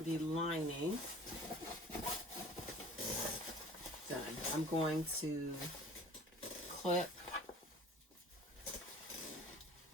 the lining done. I'm going to clip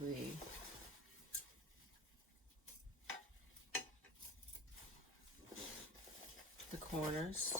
the corners.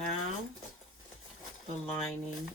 now the lining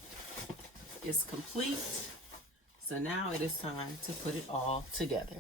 is complete. So now it is time to put it all together.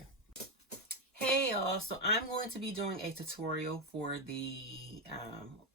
Hey y'all, so I'm going to be doing a tutorial for the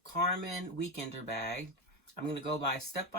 Carmen Weekender bag. I'm going to go by step,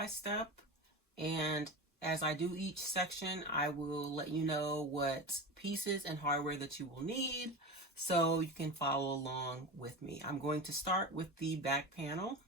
and as I do each section, I will let you know what pieces and hardware that you will need so you can follow along with me. I'm going to start with the back panel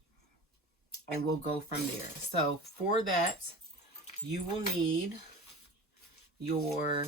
and we'll go from there. So for that, you will need your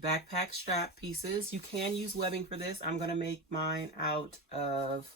backpack strap pieces. You can use webbing for this. I'm going to make mine out of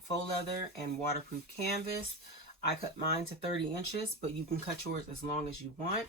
faux leather and waterproof canvas. I cut mine to 30 inches, but you can cut yours as long as you want.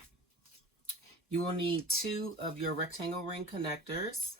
You will need 2 of your rectangle ring connectors,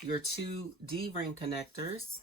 your 2 D-ring connectors,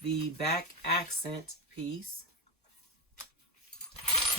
the back accent piece,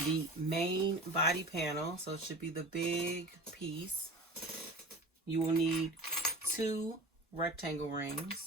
the main body panel, so it should be the big piece. You will need 2 rectangle rings,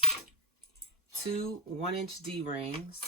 2 1-inch D-rings,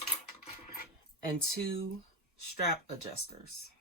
and 2 strap adjusters.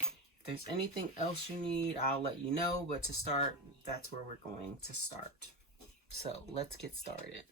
If there's anything else you need, I'll let you know, but to start, that's where we're going to start. So let's get started.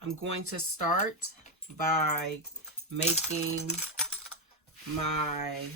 I'm going to start by making my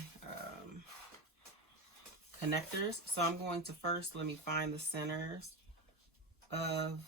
connectors. So I'm going to first, let me find the centers of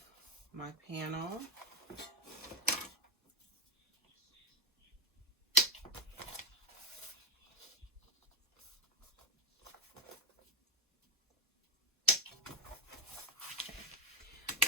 my panel.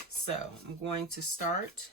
So I'm going to start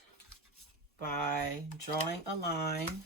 by drawing a line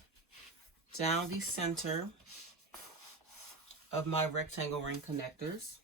down the center of my rectangle ring connectors.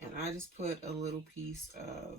And I just put a little piece of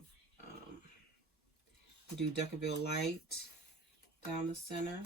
do Decaville Light down the center.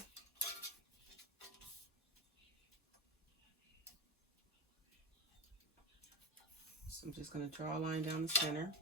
So I'm just going to draw a line down the center.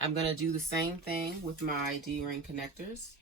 I'm going to do the same thing with my D-ring connectors.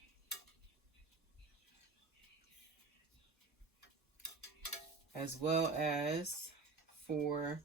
As well as for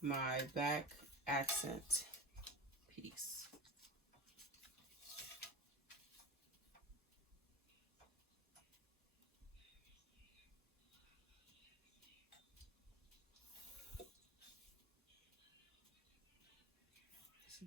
my back accent piece.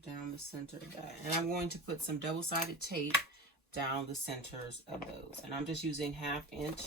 Down the center of that, and I'm going to put some double-sided tape down the centers of those, and I'm just using 1/2 inch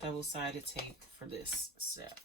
double-sided tape for this step.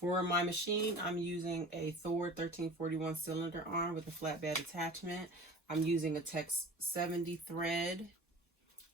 For my machine, I'm using a Thor 1341 cylinder arm with a flatbed attachment. I'm using a Tex 70 thread,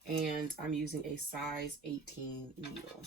and I'm using a size 18 needle.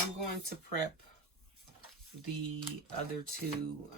I'm going to prep the other 2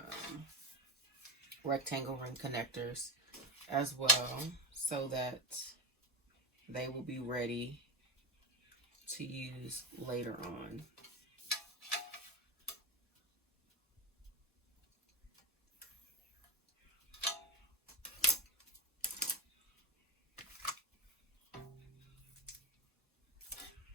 rectangle ring connectors as well so that they will be ready to use later on.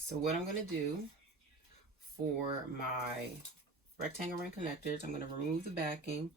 So what I'm going to do for my rectangle ring connectors, I'm going to remove the backing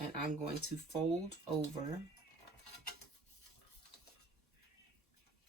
and I'm going to fold over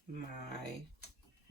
my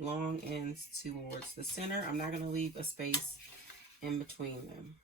long ends towards the center. I'm not going to leave a space in between them.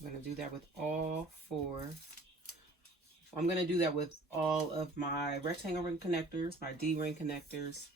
I'm going to do that with all four. I'm going to do that with all of my rectangle ring connectors, my D-ring connectors,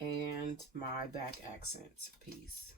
and my back accent piece.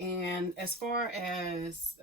And as far as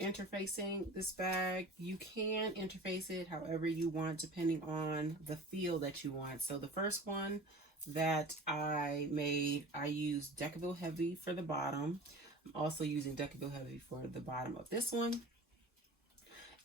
interfacing this bag, you can interface it however you want depending on the feel that you want. So the first one that I made, I used Decaville Heavy for the bottom. I'm also using Decaville Heavy for the bottom of this one.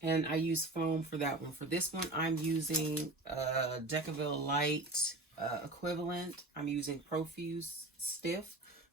And I use foam for that one. For this one, I'm using Decaville Light equivalent. I'm using Profuse Stiff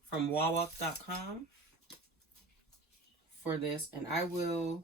from wawak.com for this. And I will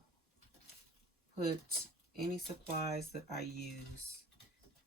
put any supplies that I use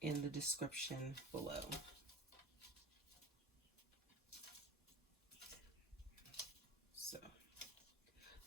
in the description below. So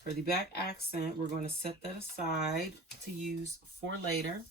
for the back accent, we're going to set that aside to use for later.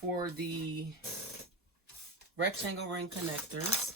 For the rectangle ring connectors,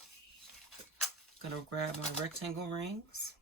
I'm going to grab my rectangle rings.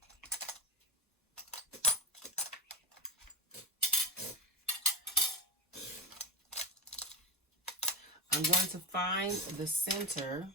I'm going to find the center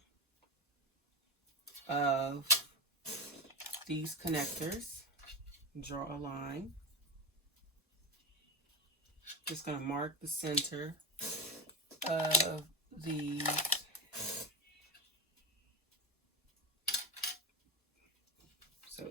of these connectors, draw a line. Just going to mark the center of the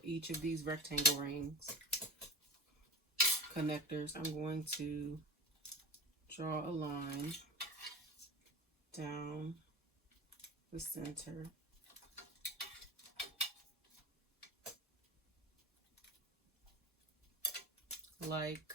each of these rectangle rings connectors, I'm going to draw a line down the center. Like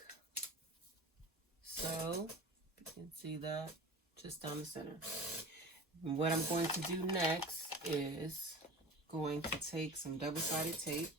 so. You can see that just down the center. And what I'm going to do next is going to take some double-sided tape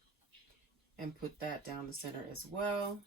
and put that down the center as well.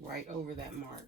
Right over that mark.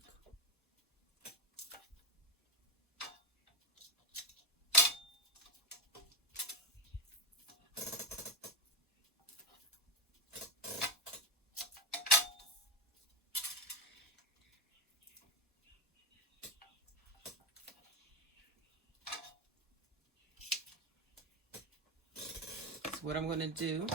What I'm going to do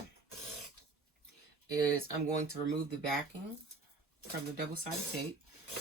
is I'm going to remove the backing from the double-sided tape.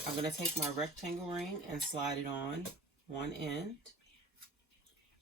I'm going to take my rectangle ring and slide it on one end.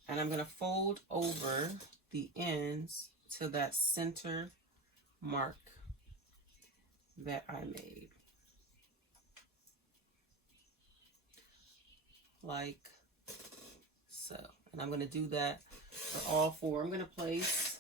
And I'm going to fold over the ends to that center mark that I made. Like so. And I'm going to do that for all four. I'm going to place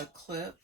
a clip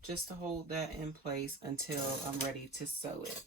just to hold that in place until I'm ready to sew it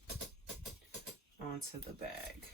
onto the bag.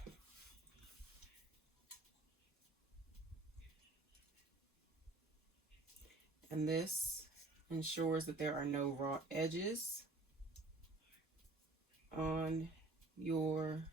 And this ensures that there are no raw edges on your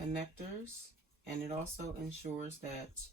connectors, and it also ensures that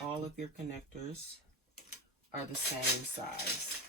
all of your connectors are the same size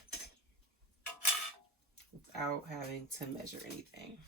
without having to measure anything.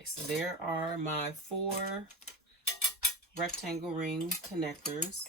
Okay, so there are my 4 rectangle ring connectors.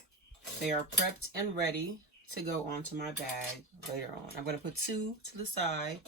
They are prepped and ready to go onto my bag later on. I'm going to put 2 to the side,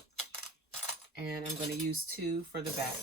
and I'm going to use 2 for the back.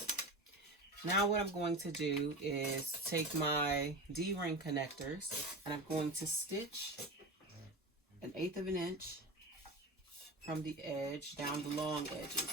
Now what I'm going to do is take my D-ring connectors, and I'm going to stitch 1/8 of an inch from the edge down the long edges.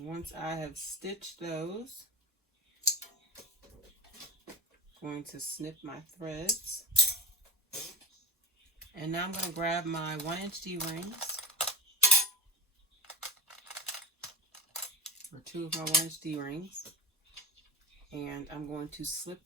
Once I have stitched those, I'm going to snip my threads. And now I'm going to grab my 1-inch D-rings, or 2 of my 1-inch D-rings, and I'm going to slip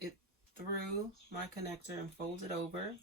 it through my connector and fold it over.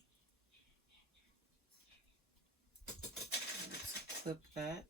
Let's clip that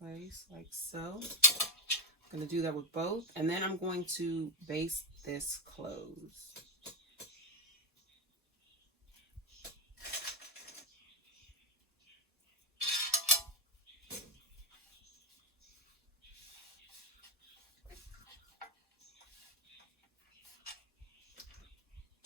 place like so. I'm going to do that with both, and then I'm going to baste this close.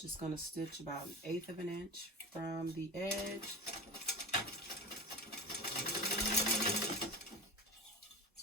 Just going to stitch about 1/8 of an inch from the edge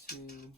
to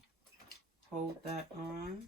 hold that on.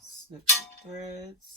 Snip the threads.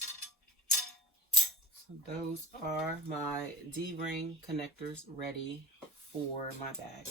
So those are my D-ring connectors ready for my bag.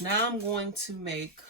Now I'm going to make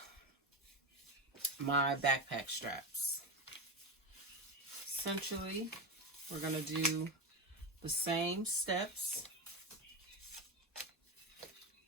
my backpack straps. Essentially, we're going to do the same steps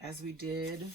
as we did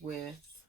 with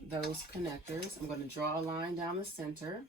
those connectors. I'm going to draw a line down the center,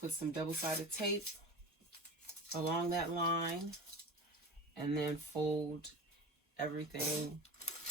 put some double-sided tape along that line, and then fold everything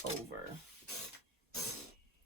over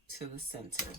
to the center.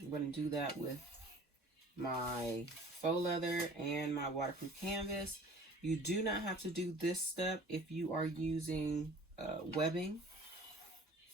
I'm going to do that with my faux leather and my waterproof canvas. You do not have to do this step if you are using webbing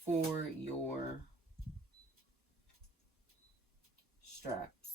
for your straps.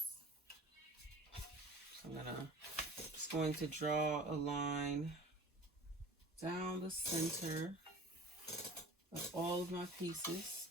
So I'm just going to draw a line down the center of all of my pieces.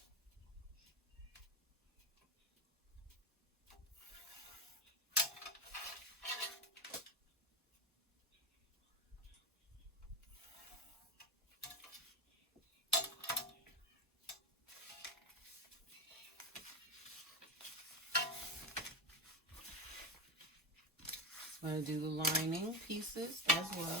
I'm going to do the lining pieces as well.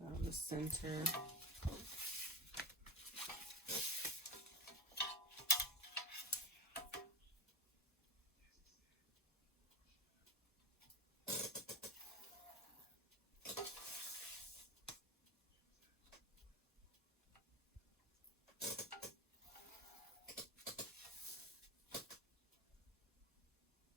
Down the center.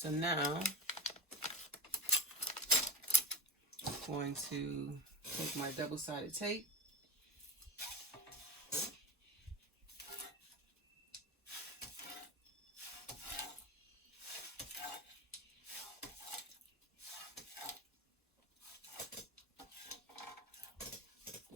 So now I'm going to take my double-sided tape.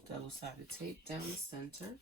Double-sided tape down the center.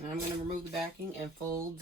And I'm going to remove the backing and fold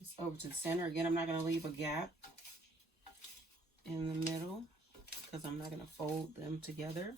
this over to the center. Again, I'm not going to leave a gap in the middle because I'm not going to fold them together.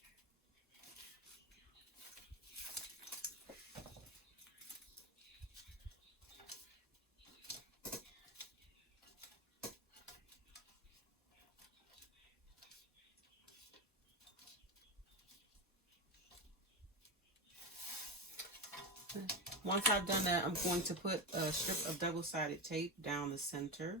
Once I've done that, I'm going to put a strip of double-sided tape down the center.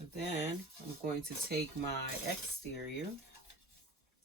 So then I'm going to take my exterior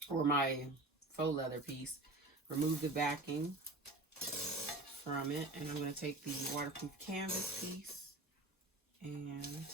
or my faux leather piece, remove the backing, from it. And I'm going to take the waterproof canvas piece and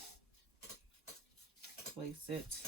place it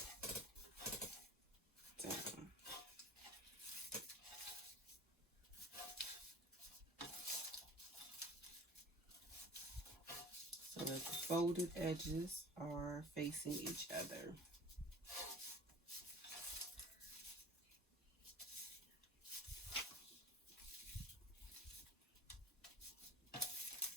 down. So that the folded edges are facing each other.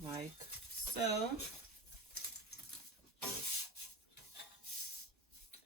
Like so.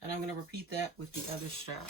And I'm going to repeat that with the other strap.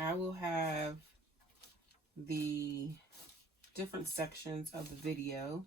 I will have the different sections of the video.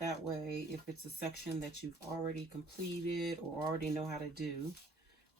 That way, if it's a section that you've already completed or already know how to do,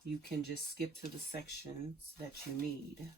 you can just skip to the sections that you need.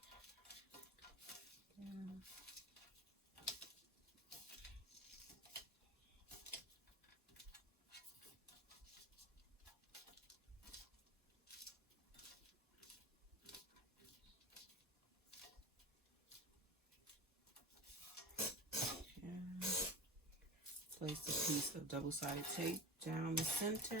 Place a piece of double-sided tape down the center.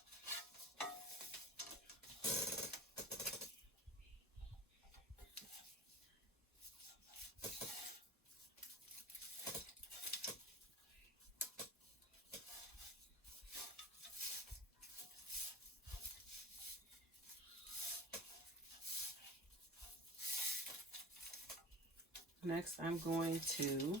Next, I'm going to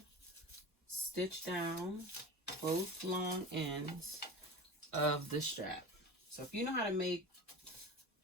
stitch down both long ends of the strap. So if you know how to make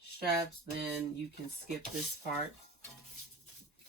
straps, then you can skip this part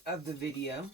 of the video.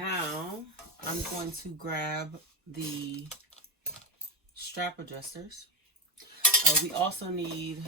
now I'm going to grab the strap adjusters. We also need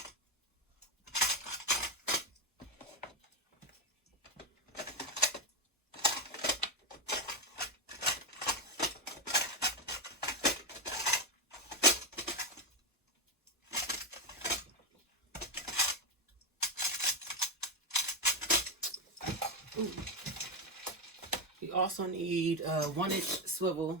we also need a 1-inch swivel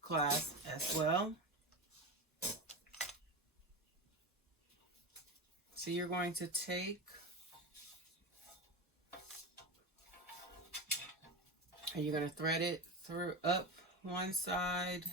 clasp as well. So you're going to take and you're going to thread it through up one side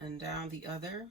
and down the other.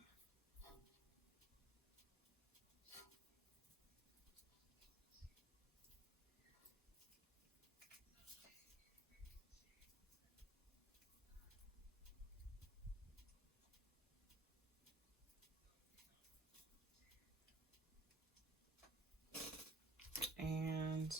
And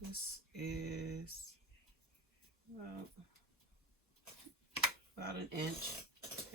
this is about an inch,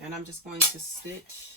and I'm just going to stitch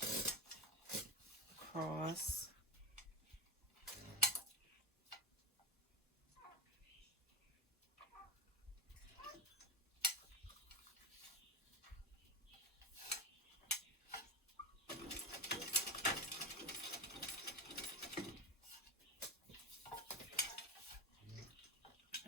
across.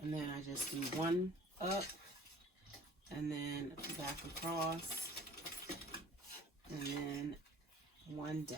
And then I just do one up and then back across and then one down.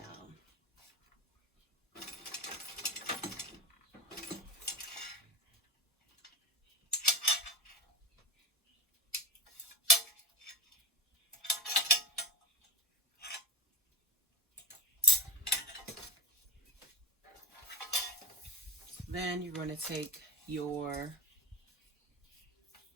Then you're going to take your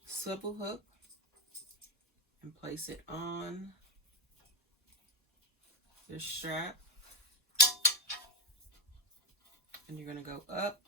swivel hook and place it on your strap, and you're going to go up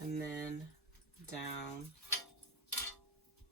and then down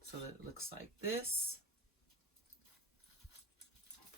so that it looks like this.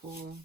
Pull,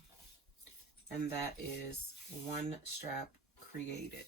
and that is one strap created.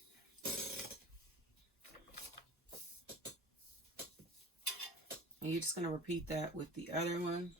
And you're just going to repeat that with the other one.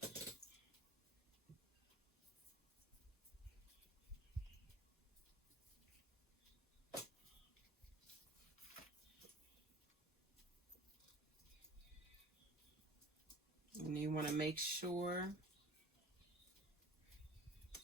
And you want to make sure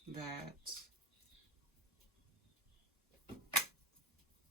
that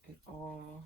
it all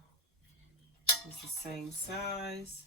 is the same size.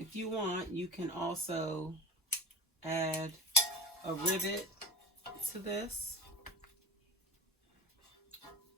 If you want, you can also add a rivet to this.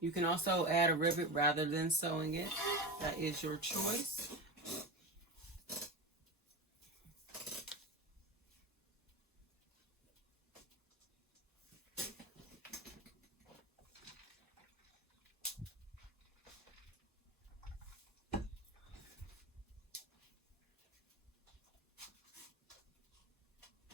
You can also add a rivet rather than sewing it. That is your choice.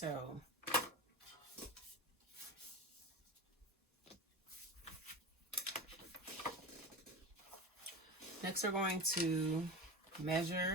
So next we're going to measure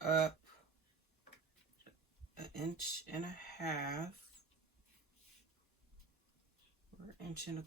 up 1.5 inches or 1.25 inches.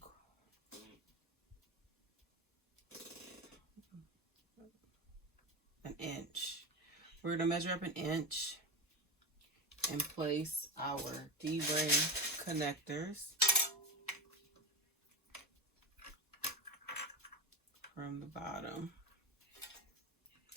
An inch. We're going to measure up 1 inch and place our D-ring connectors from the bottom.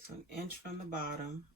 So 1 inch from the bottom.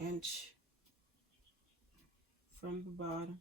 Inch from the bottom.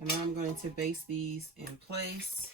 And now I'm going to base these in place.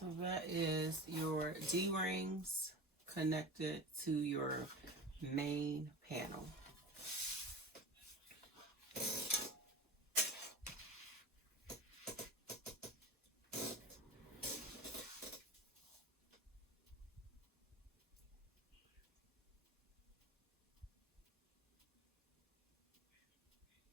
So that is your D-rings connected to your main panel.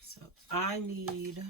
So I need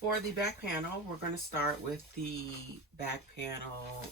for the back panel, we're going to start with the back panel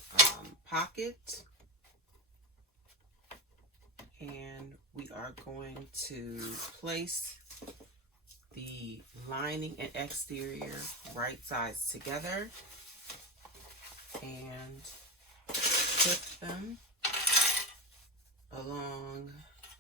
pocket. And we are going to place the lining and exterior right sides together and put them along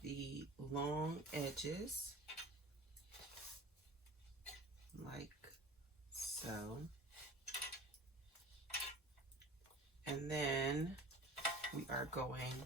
the long edges like so. And then we are going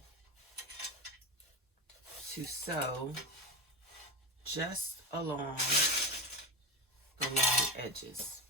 to sew just along the long edges.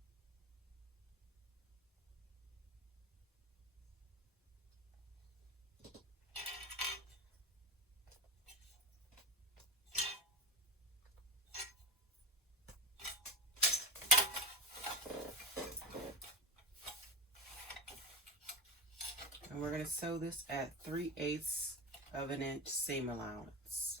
And we're going to sew this at 3/8 of an inch seam allowance.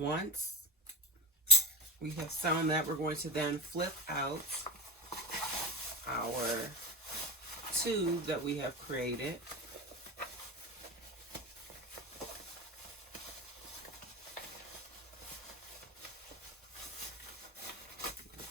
Once we have sewn that, we're going to then flip out our tube that we have created.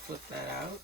Flip that out.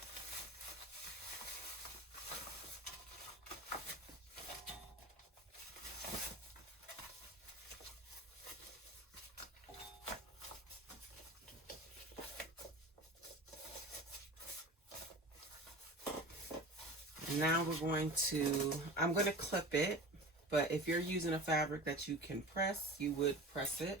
Now we're going to, I'm going to clip it, but if you're using a fabric that you can press, you would press it.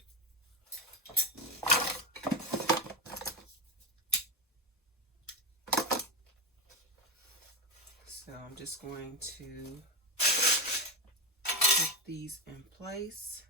So I'm just going to put these in place,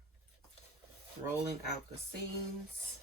rolling out the seams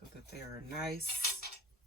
so that they are nice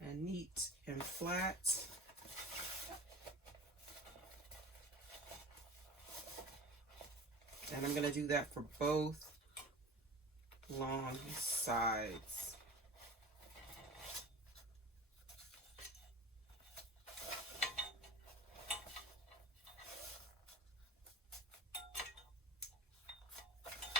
and neat and flat. And I'm going to do that for both long sides.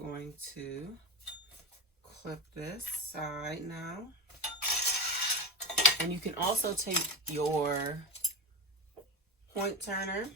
Going to clip this side now, and you can also take your point turner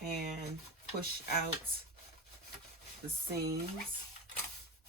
and push out the seams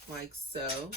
like so,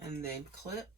and then clip.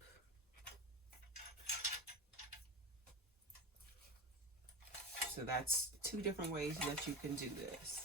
So that's two different ways that you can do this.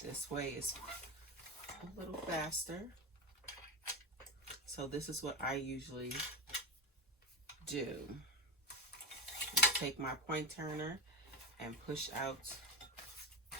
This way is a little faster. So this is what I usually do. Take my point turner and push out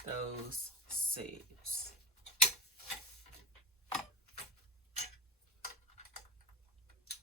those seams.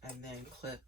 And then clip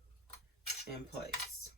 in place.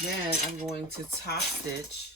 Then I'm going to top stitch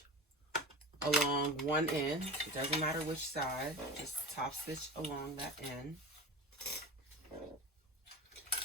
along one end. It doesn't matter which side, just top stitch along that end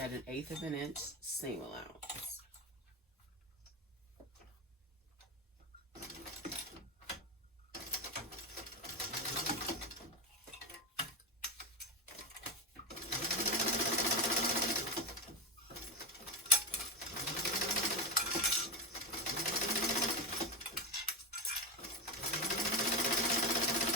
at 1/8 of an inch seam allowance.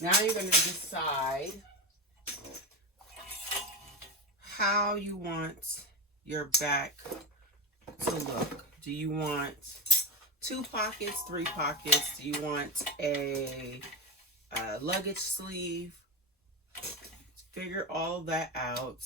Now you're going to decide how you want your back to look. Do you want 2 pockets, 3 pockets? Do you want a luggage sleeve? Figure all of that out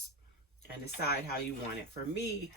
and decide how you want it. For me,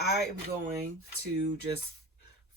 I am going to just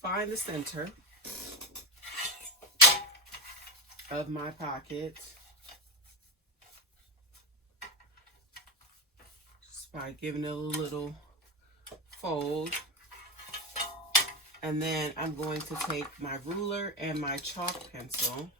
find the center of my pocket just by giving it a little fold, and then I'm going to take my ruler and my chalk pencil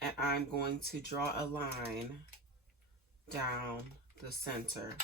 and I'm going to draw a line down the center.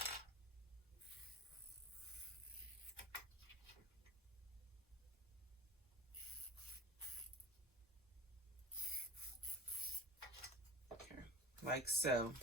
Like so.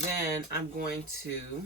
Then I'm going to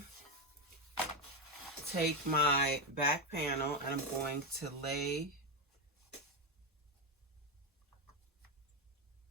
take my back panel and I'm going to lay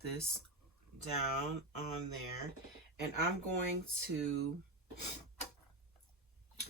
this down on there, and I'm going to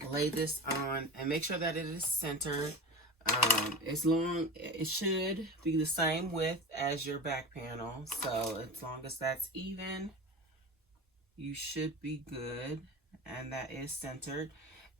lay this on and make sure that it is centered. It should be the same width as your back panel, so as long as that's even, you should be good, and that is centered.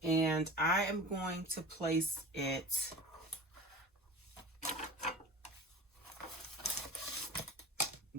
And I am going to place it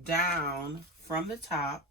down from the top.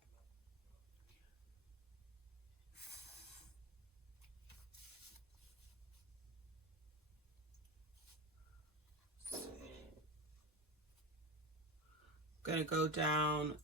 Gonna go down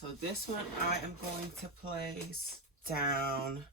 So this one I am going to place down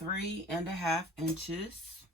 3.5 inches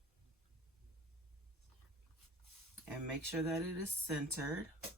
and make sure that it is centered. I'm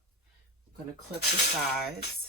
going to clip the sides.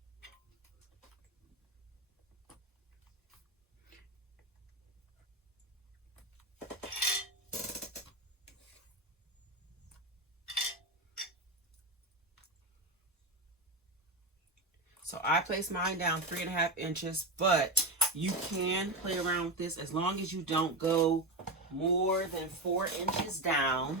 So I placed mine down 3.5 inches, but you can play around with this as long as you don't go more than 4 inches down.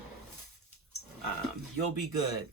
You'll be good.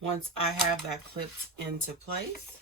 Once I have that clipped into place,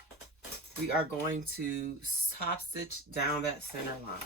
we are going to top stitch down that center line.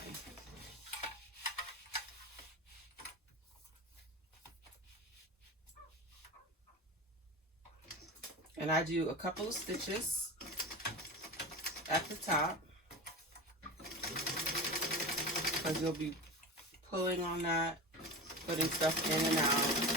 And I do a couple of stitches at the top because you'll be pulling on that, putting stuff in and out.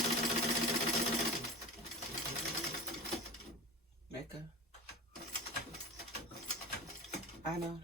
I know.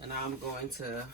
And now I'm going to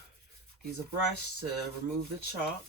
use a brush to remove the chalk.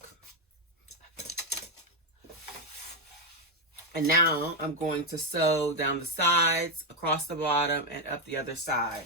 And now I'm going to sew down the sides, across the bottom, and up the other side.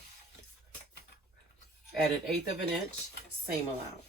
At 1/8 of an inch, same allowance.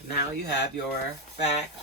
So now you have your back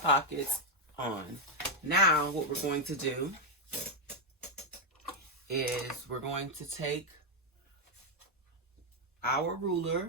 pockets on. Now what we're going to do is we're going to take our ruler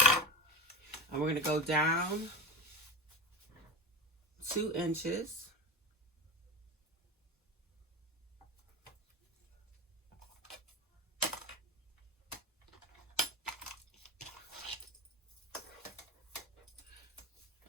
and we're going to go down 2 inches.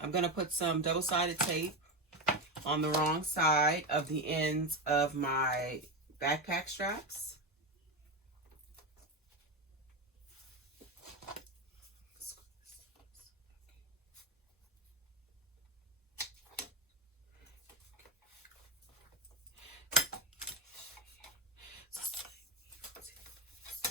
I'm going to put some double-sided tape on the wrong side of the ends of my backpack straps.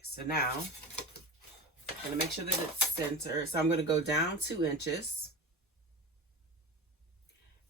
So now, I'm going to make sure that it's centered. So I'm going to go down 2 inches.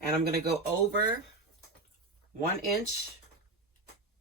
And I'm going to go over 1 inch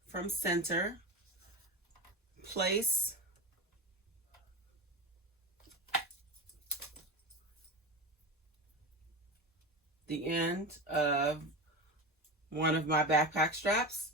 from center. Place the end of one of my backpack straps.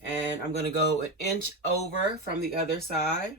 And I'm going to go 1 inch over from the other side.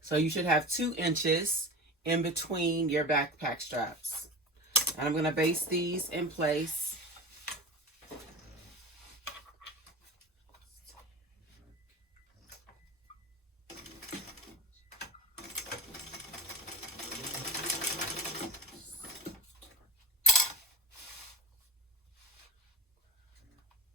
So you should have 2 inches in between your backpack straps. And I'm going to baste these in place.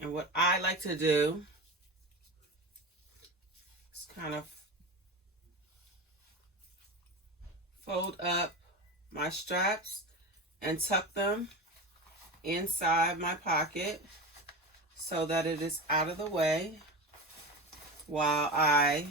And what I like to do is kind of fold up my straps and tuck them inside my pocket so that it is out of the way while I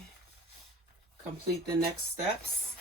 complete the next steps,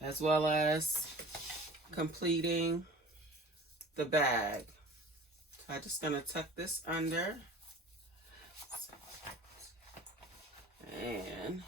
as well as completing the bag. So I'm just going to tuck this under and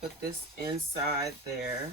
put this inside there.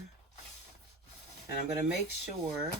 And I'm going to make sure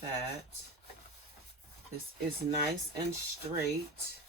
that this is nice and straight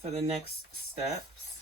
for the next steps.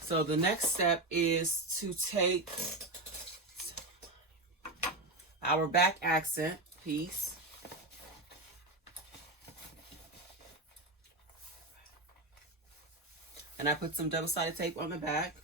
So the next step is to take our back accent piece and I put some double-sided tape on the back.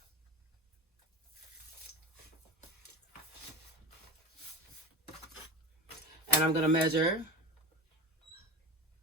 And I'm going to measure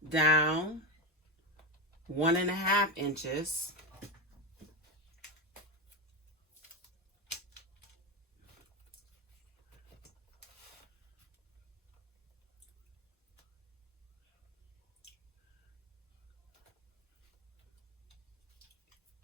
down 1.5 inches.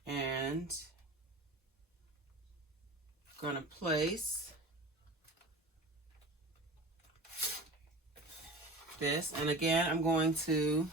And I'm going to place this, and again I'm going to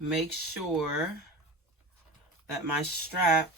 make sure that my strap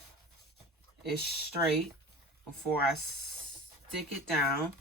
is straight before I stick it down.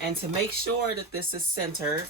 And to make sure that this is centered,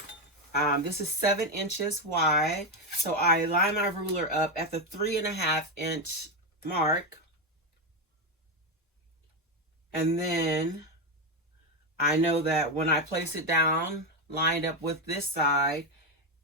this is 7 inches wide, so I line my ruler up at the 3.5 inch mark, and then I know that when I place it down lined up with this side,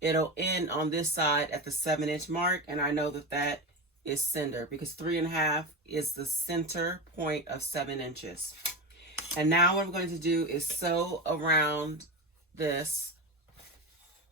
it'll end on this side at the 7-inch mark, and I know that that is center because 3.5 is the center point of 7 inches. And now what I'm going to do is sew around this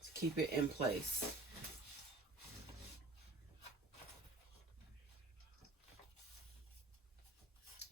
to keep it in place.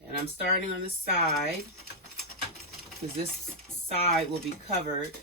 And I'm starting on the side because this side will be covered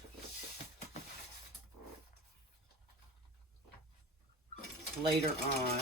later on,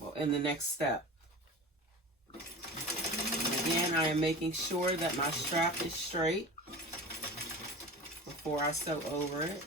well, in the next step. And again, I am making sure that my strap is straight before I sew over it.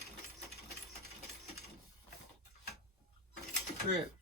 Grip.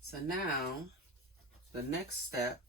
So now the next step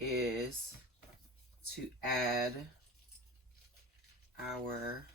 is to add our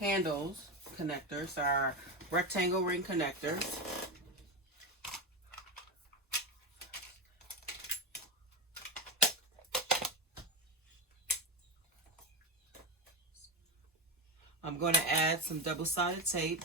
handles connectors, our rectangle ring connectors. I'm going to add some double-sided tape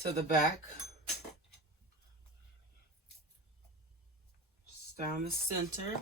to the back, just down the center.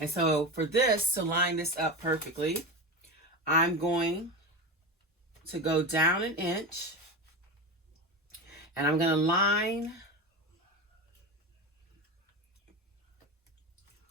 And so for this, to line this up perfectly, I'm going to go down 1 inch and I'm going to line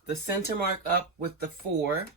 the center mark up with the 4,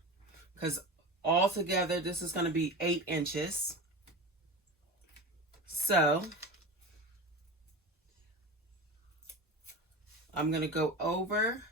because altogether this is going to be 8 inches. So I'm going to go over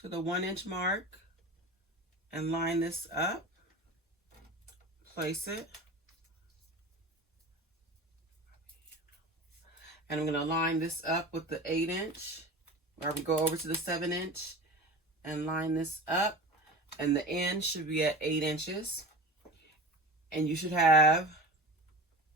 to the 1 inch mark and line this up, place it, and I'm going to line this up with the 8 inch, or we go over to the 7 inch and line this up, and the end should be at 8 inches, and you should have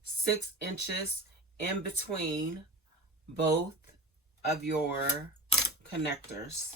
6 inches in between both of your connectors.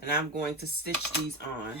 And I'm going to stitch these on.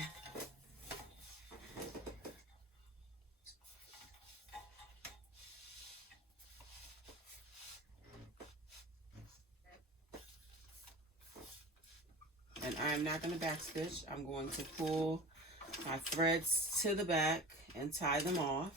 And I'm not going to backstitch. I'm going to pull my threads to the back and tie them off.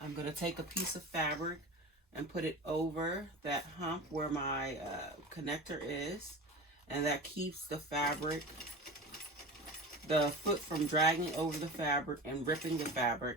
I'm going to take a piece of fabric and put it over that hump where my connector is, and that keeps the fabric, the foot from dragging over the fabric and ripping the fabric.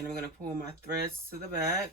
Then I'm going to pull my threads to the back.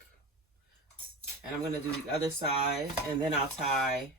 And I'm going to do the other side, and then I'll tie.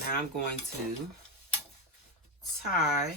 Now I'm going to tie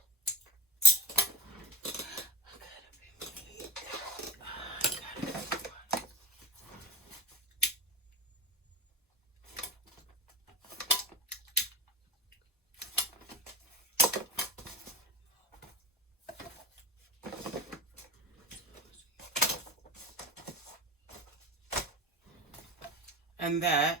and that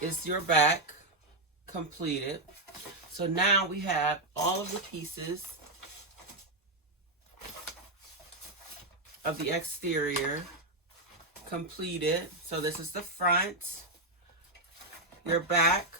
is your back completed. So now we have all of the pieces of the exterior completed. So this is the front, your back,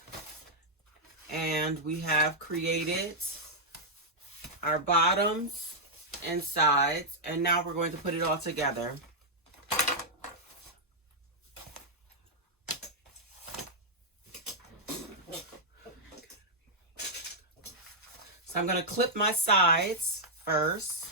and we have created our bottoms and sides, and now we're going to put it all together. So I'm going to clip my sides first.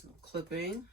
Some clipping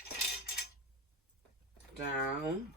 down.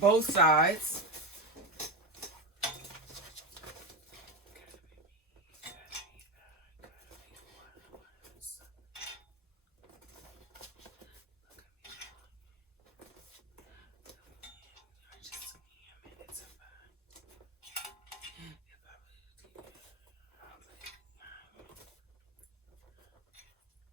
Both sides.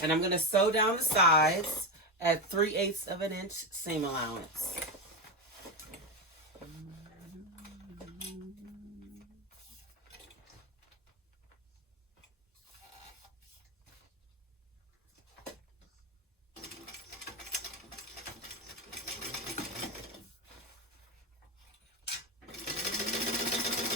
And I'm going to sew down the sides at 3/8 of an inch seam allowance.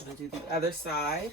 I'm going to do the other side.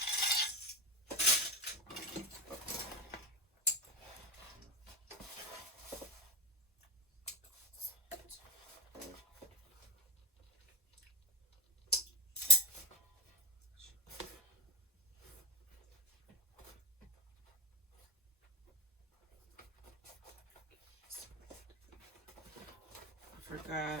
Forgot.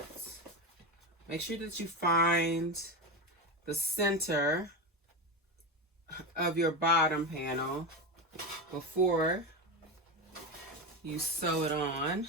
Make sure that you find the center of your bottom panel before you sew it on.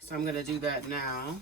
So I'm going to do that now.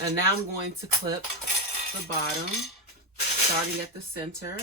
And now I'm going to clip the bottom, starting at the center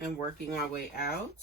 and working my way out.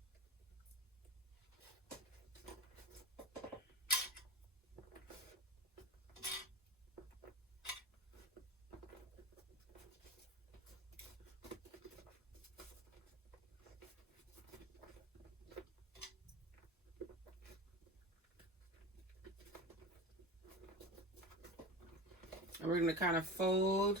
And we're going to kind of fold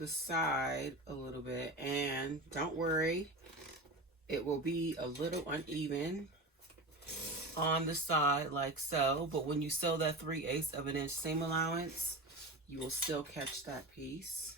the side a little bit, and don't worry, it will be a little uneven on the side like so, but when you sew that 3/8 of an inch seam allowance, you will still catch that piece.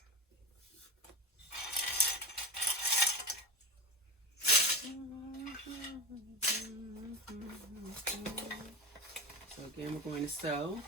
So again, we're going to sew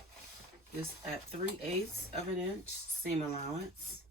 this at 3/8 of an inch seam allowance.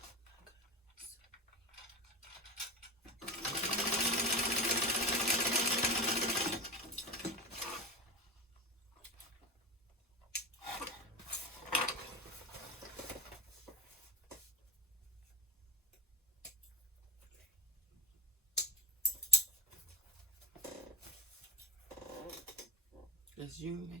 as you may.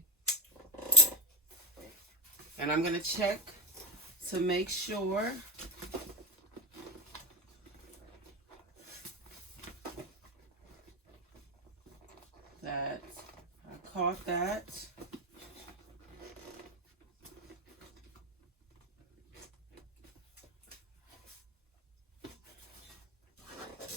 And I'm going to check to make sure that I caught that.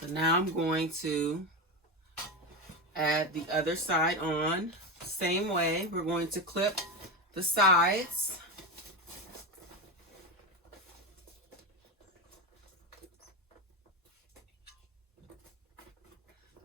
So now I'm going to add the other side on. Same way, we're going to clip the sides.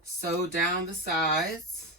Sew down the sides.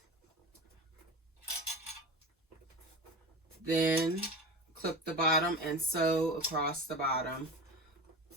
Then clip the bottom and sew across the bottom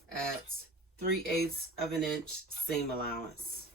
at 3/8 of an inch seam allowance.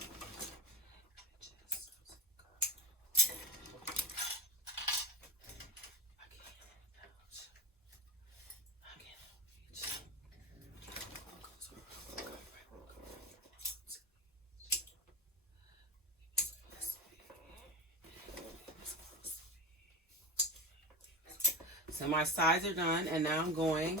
So my sides are done, and now I'm going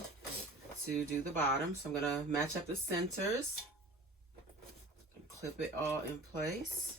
to do the bottom. So I'm going to match up the centers and clip it all in place.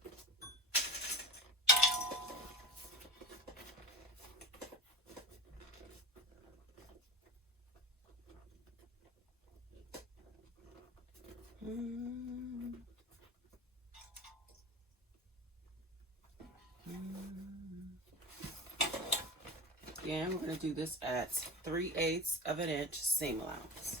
again, we're going to do this at 3/8 of an inch seam allowance.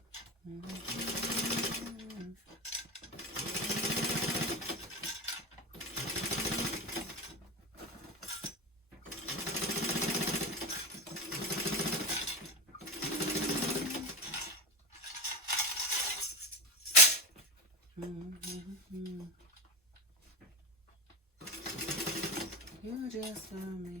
You just love me.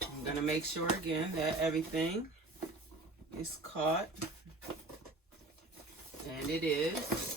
I'm gonna make sure again that everything is caught, and it is.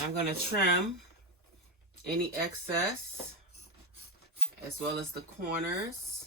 I'm going to trim any excess as well as the corners.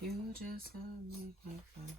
You just love me like that.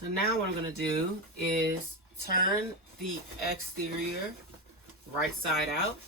So now what I'm going to do is turn the exterior right side out.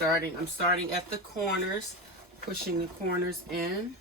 I'm starting at the corners, pushing the corners in.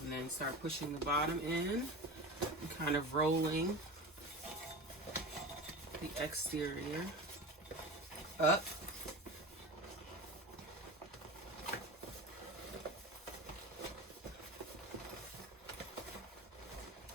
And then start pushing the bottom in and kind of rolling the exterior up.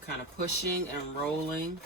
Kind of pushing and rolling.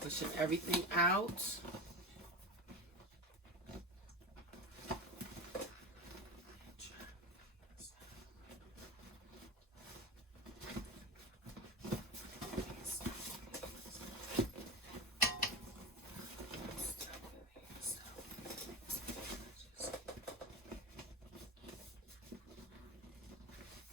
Pushing everything out.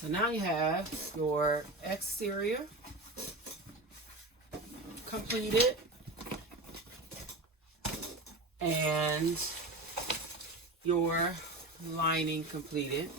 So now you have your exterior completed and your lining completed.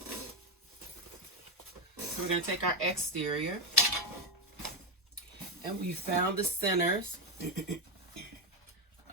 So we're going to take our exterior and we found the centers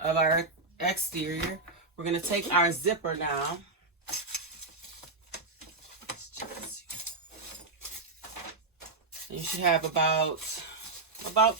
of our exterior. We're going to take our zipper now. You should have about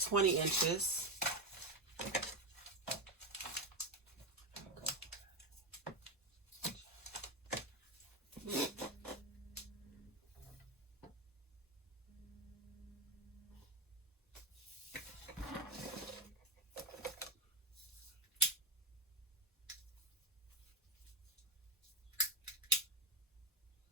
20 inches.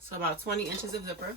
So about 20 inches of zipper.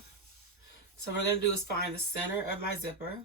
So what we're going to do is find the center of my zipper.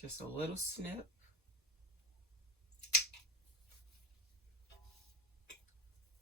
Just a little snip.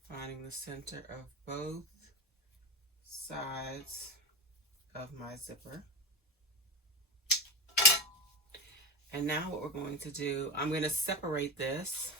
Finding the center of both sides of my zipper. And now what we're going to do, I'm going to separate this.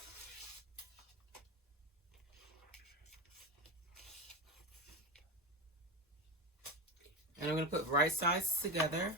And I'm going to put right sides together.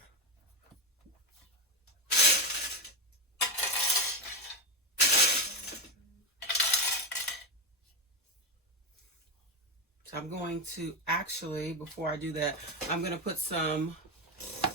So I'm going to actually, before I do that, I'm going to put some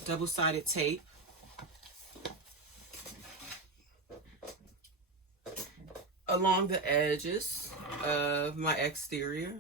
double-sided tape along the edges of my exterior.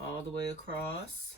All the way across.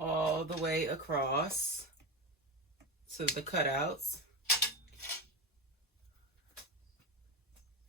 All the way across to the cutouts.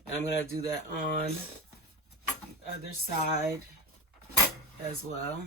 And I'm going to do that on the other side as well.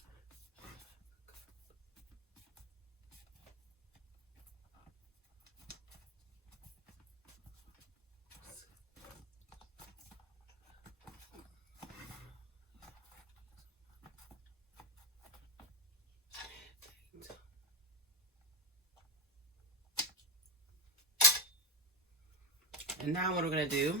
And now what we're going to do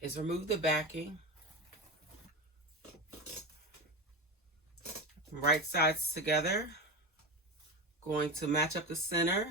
is remove the backing. Right sides together. Going to match up the center.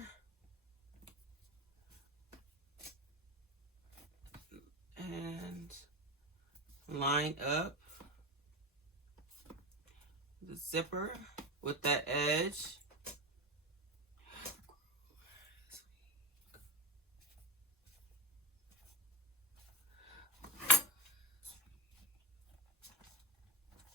And line up the zipper with that edge.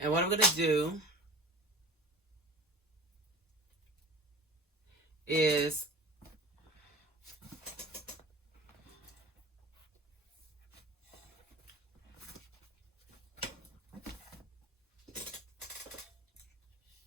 And what I'm going to do is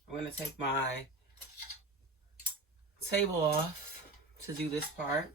I'm going to take my table off to do this part.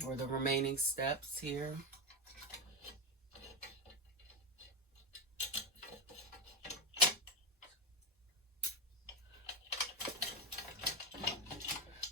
for the remaining steps here.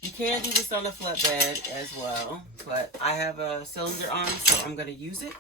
You can do this on a flatbed as well, but I have a cylinder on, so I'm going to use it.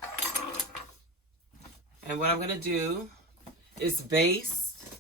And what I'm going to do is baste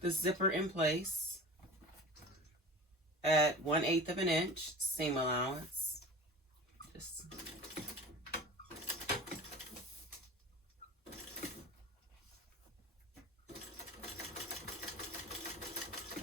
the zipper in place at 1/8 of an inch seam allowance.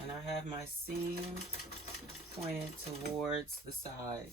And I have my seam pointed towards the side.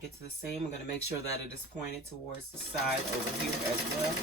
Get to the seam, I'm going to make sure that it is pointed towards the side over here as well.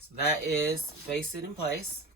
So that is basted in place.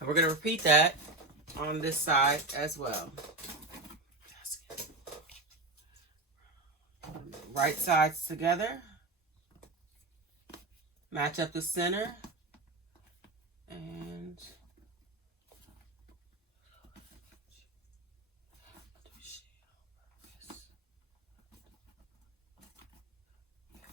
And we're going to repeat that on this side as well. Right sides together. Match up the center.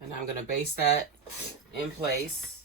And I'm going to baste that in place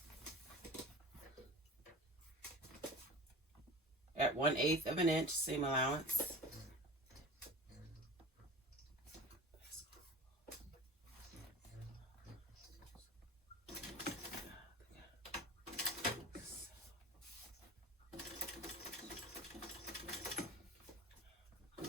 at 1/8 of an inch seam allowance.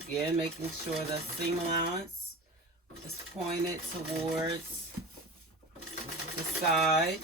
Again, making sure the seam allowance is pointed towards the side.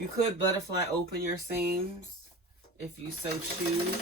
You could butterfly open your seams if you so choose,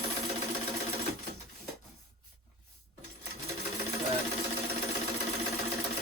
but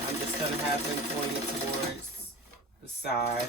I'm just going to have them pointed towards the side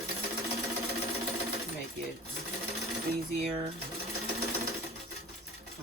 to make it easier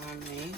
on me.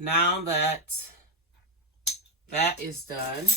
Now that that is done,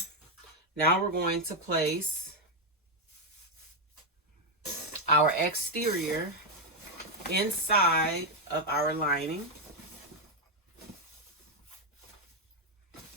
now we're going to place our exterior inside of our lining.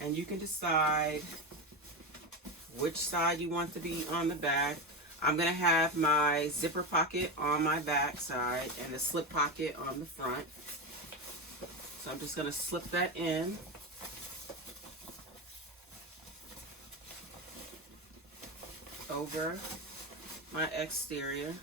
And you can decide which side you want to be on the back. I'm going to have my zipper pocket on my back side and the slip pocket on the front. So I'm just going to slip that in. Over my exterior.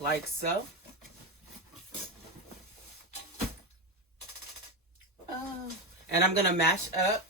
Like so. And I'm going to match up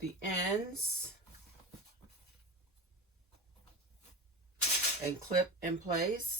the ends and clip in place.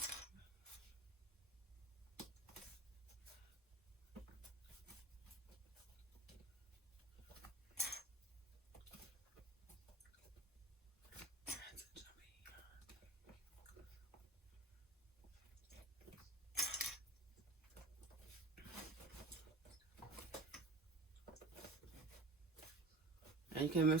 And you can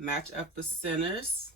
match up the centers.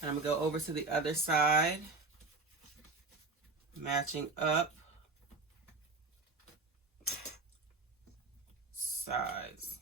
And I'm going to go over to the other side, matching up sides.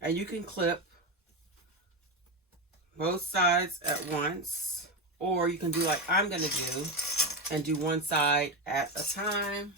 And you can clip both sides at once, or you can do like I'm going to do and do one side at a time.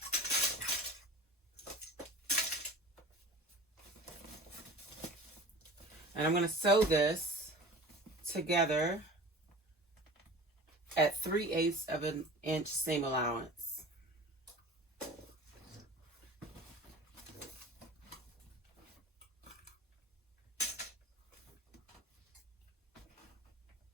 And I'm going to sew this together at 3/8 of an inch seam allowance.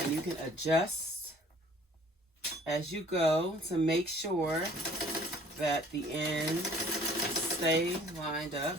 And you can adjust as you go to make sure that the ends stay lined up.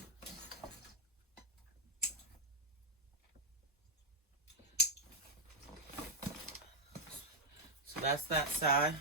So that's that side.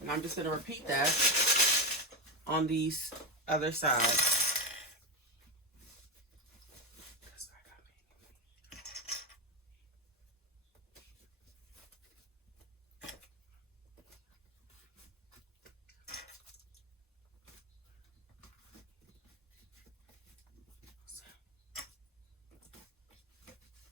And I'm just going to repeat that on these other sides.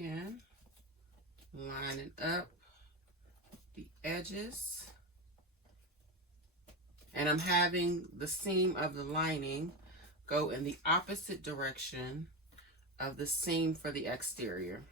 Again, lining up the edges. And I'm having the seam of the lining go in the opposite direction of the seam for the exterior.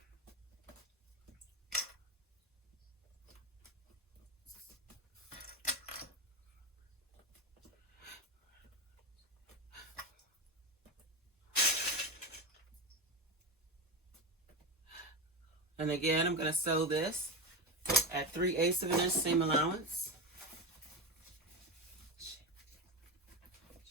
And again, I'm going to sew this at 3/8 of an inch seam allowance.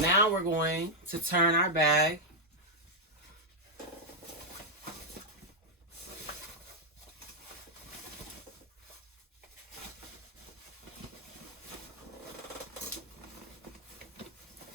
Now we're going to turn our bag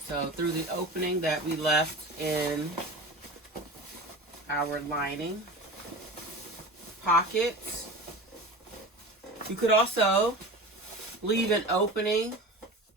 so through the opening that we left in our lining pocket. You could also leave an opening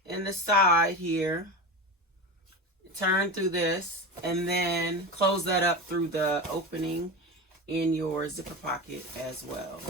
in the side here, turn through this, and then close that up through the opening in your zipper pocket as well.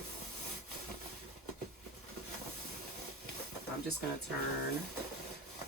I'm just going to turn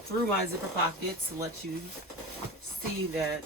through my zipper pockets to let you see that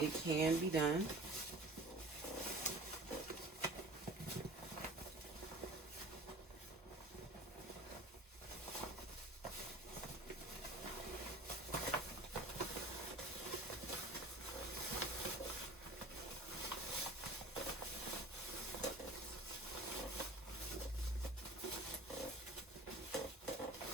it can be done.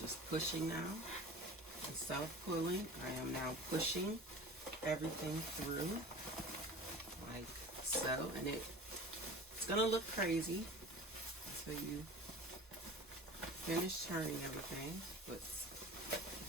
Just pushing now, instead of pulling, I am now pushing everything through like so, and it's gonna look crazy until you finish turning everything, but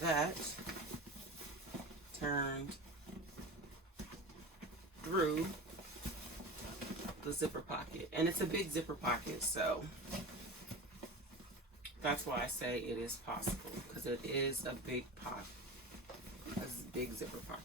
that turned through the zipper pocket, and it's a big zipper pocket, so that's why I say it is possible, because it is a big pocket. It's a big zipper pocket.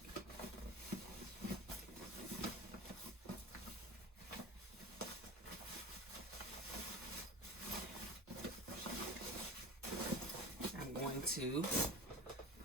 I'm going to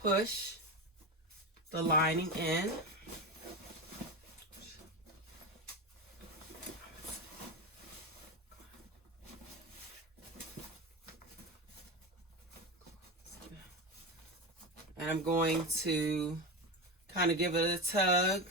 push the lining in. And I'm going to kind of give it a tug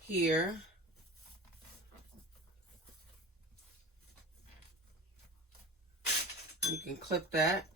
here. You can clip that.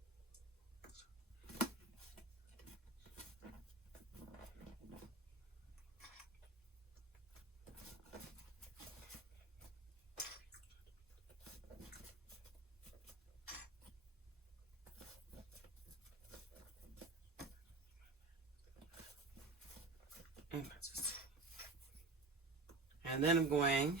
And then I'm going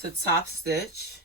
to top stitch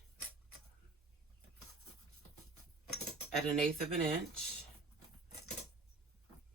at 1/8 of an inch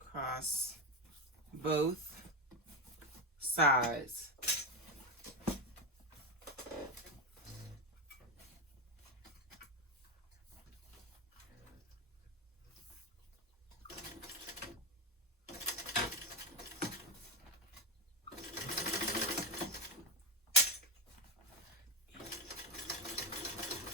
across both sides.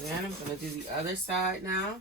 Then I'm going to do the other side now.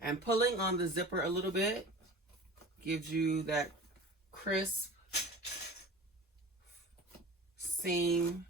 And pulling on the zipper a little bit gives you that crisp seam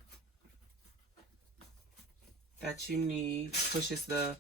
that you need. Pushes the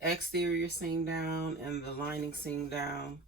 exterior seam down and the lining seam down.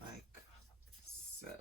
Like so.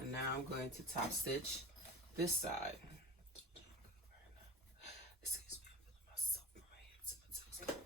And now I'm going to top stitch this side. Excuse me, I'm feeling myself in my hands and my toes.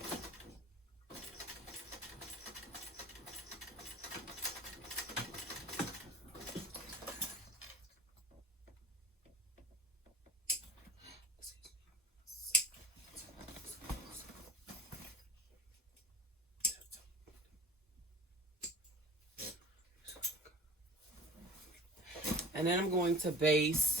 And then I'm going to base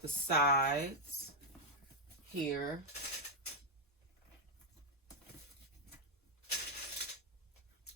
the sides here.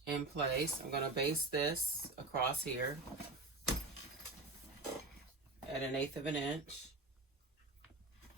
In place. I'm going to base this across here at 1/8 of an inch,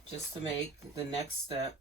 just to make the next step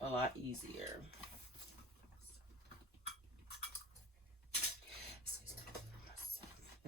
a lot easier.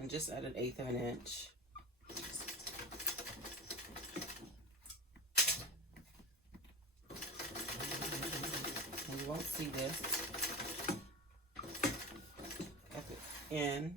and just at 1/8 of an inch. And you won't see this at the end.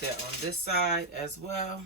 That on this side as well.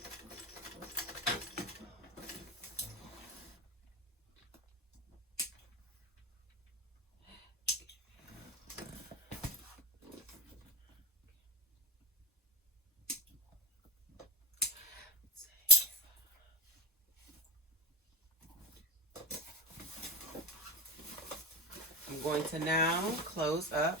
I'm going to now close up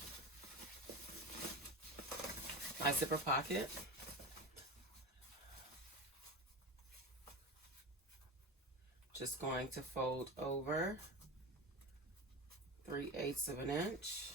my zipper pocket. Just going to fold over 3/8 of an inch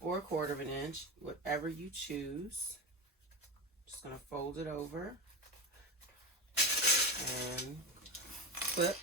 or 1/4 of an inch, whatever you choose. Just going to fold it over and clip.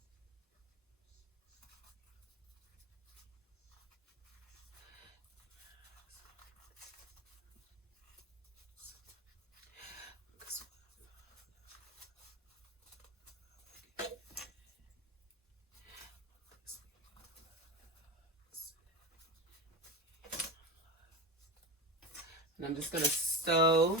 And I'm just going to sew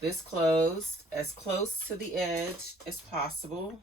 this closed as close to the edge as possible.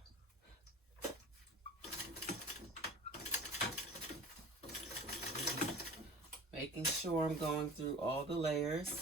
Making sure I'm going through all the layers.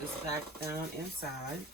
This back down inside.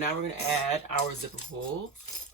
And now we're going to add our zipper pulls.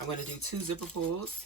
I'm going to do 2 zipper pulls.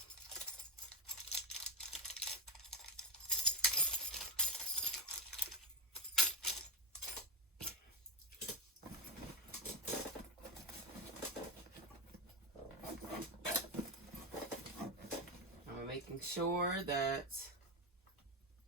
I'm making sure that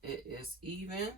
it is even.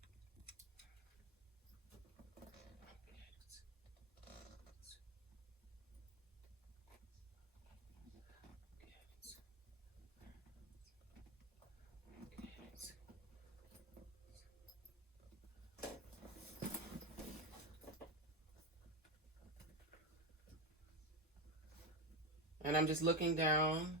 And I'm just looking down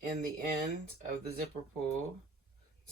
in the end of the zipper pull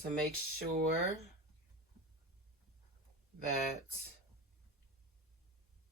to make sure that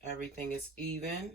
everything is even.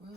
Well,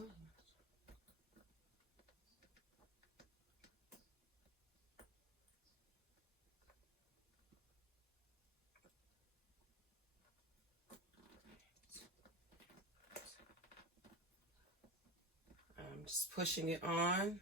I'm just pushing it on.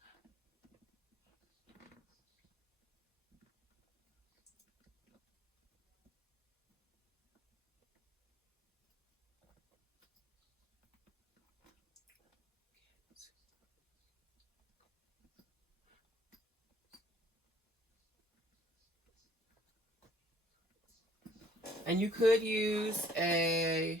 And you could use a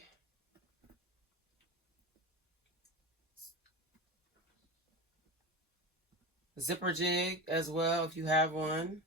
zipper jig as well if you have one.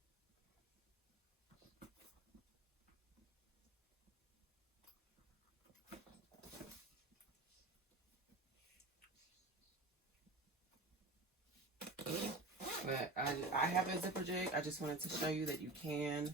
But I have a zipper jig. I just wanted to show you that you can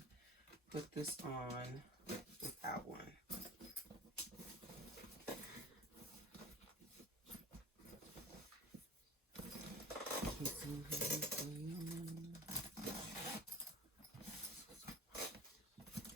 put this on without one.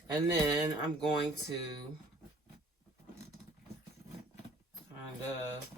And then I'm going to kind of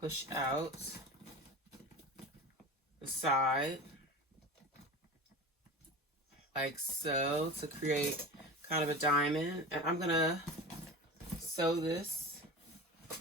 push out the side like so to create kind of a diamond. And I'm gonna sew this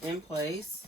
in place.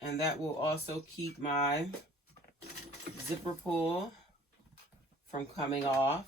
And that will also keep my zipper pull from coming off.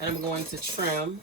And I'm going to trim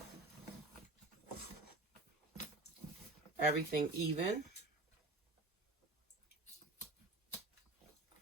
everything even.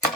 And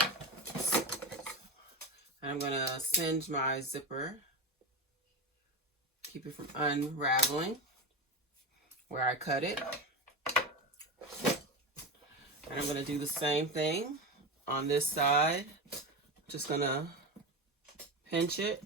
I'm going to singe my zipper, keep it from unraveling where I cut it. And I'm going to do the same thing on this side. Just going to pinch it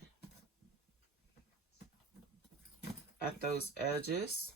at those edges.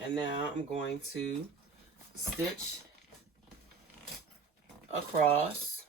And now I'm going to stitch across.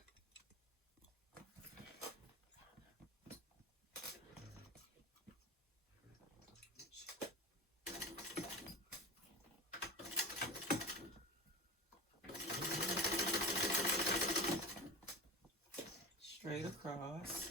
Straight across.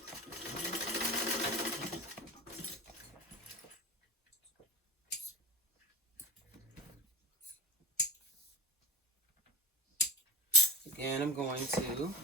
Again, I'm going to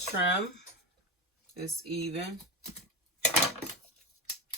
trim this even,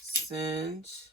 singe.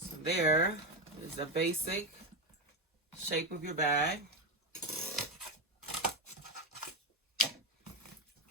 So there is a basic shape of your bag.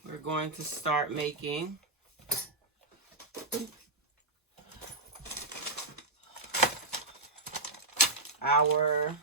We're going to start making our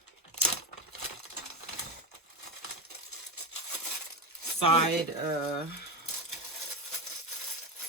side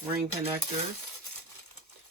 ring connectors.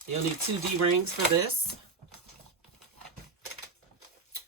You'll need 2 D-rings for this.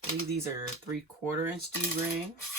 I believe these are 3/4 inch D-rings.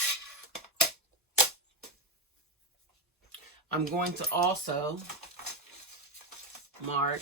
I'm going to also mark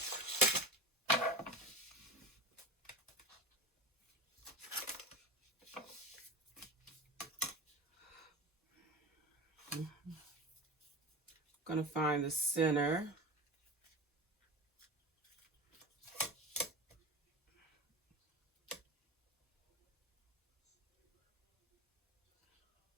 going to find the center.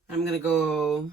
I'm going to go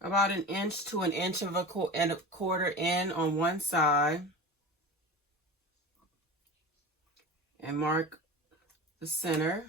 about 1 inch to 1 inch and a quarter in on one side, and mark the center.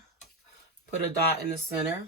Put a dot in the center.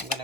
I'm going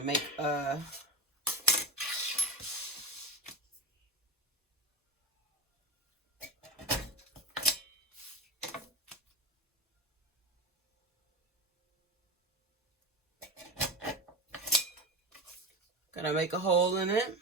to make a hole in it.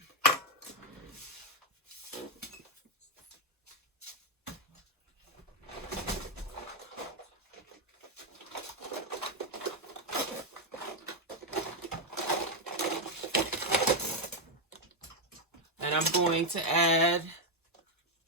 And I'm going to add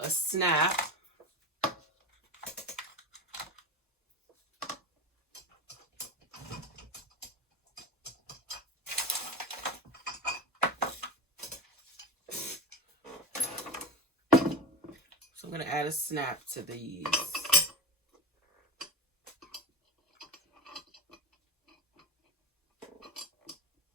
a snap. So I'm going to add a snap to these.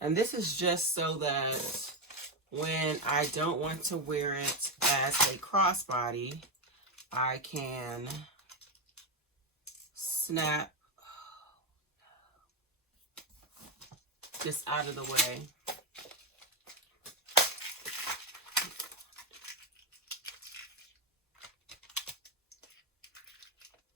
And this is just so that when I don't want to wear it as a crossbody, I can snap this out of the way.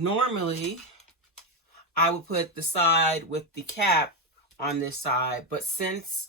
Normally, I would put the side with the cap on this side, but since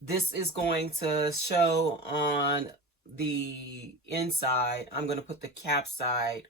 this is going to show on the inside, I'm going to put the cap side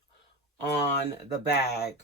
on the bag.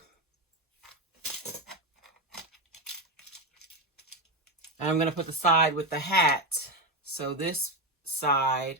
And I'm going to put the side with the hat So this side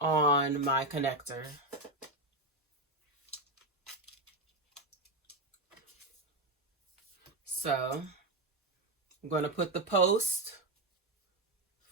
on my connector. So I'm going to put the post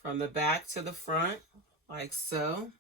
from the back to the front, like so.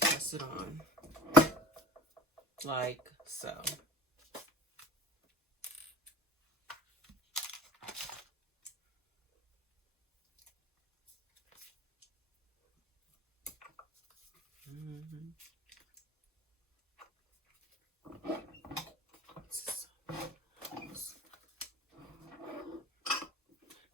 Press it on, like so.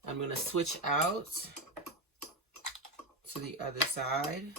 I'm going to switch out to the other side.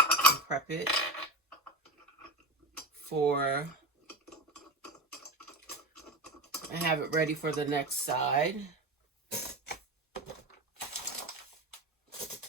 And prep it for, and have it ready for the next side.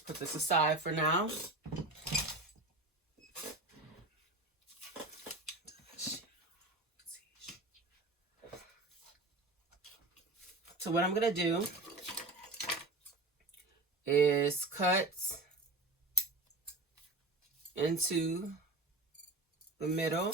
Put this aside for now. So what I'm going to do is cut into the middle.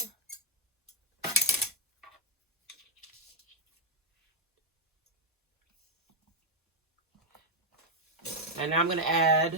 And now I'm going to add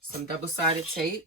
some double-sided tape.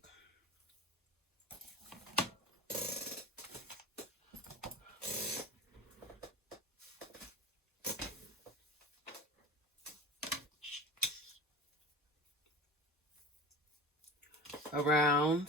Around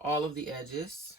all of the edges.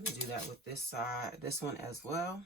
I'm going to do that with this side, this one as well.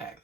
Okay,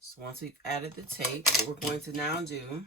so once we've added the tape, what we're going to now do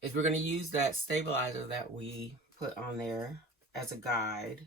is we're going to use that stabilizer that we put on there as a guide.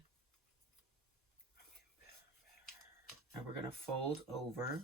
And we're going to fold over.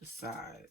The sides.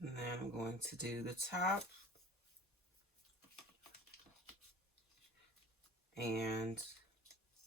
And then I'm going to do the top. And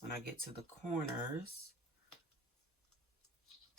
when I get to the corners,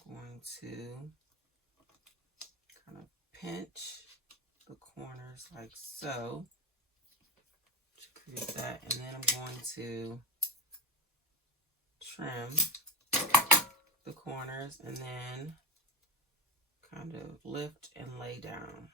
I'm going to kind of pinch the corners like so. then I'm going to trim the corners and then kind of lift and lay down.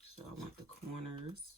So I want the corners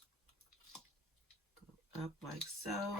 go up like so.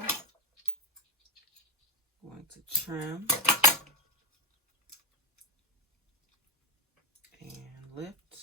Going to trim and lift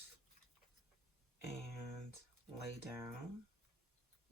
and lay down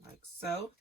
like so.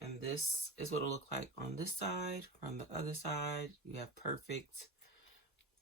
And this is what it'll look like on this side. From the other side, you have perfect,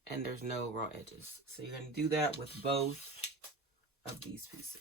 and there's no raw edges. So you're going to do that with both of these pieces.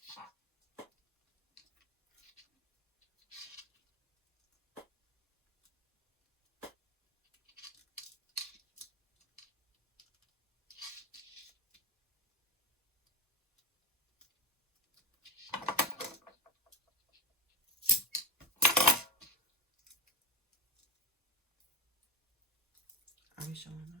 I'm showing nice.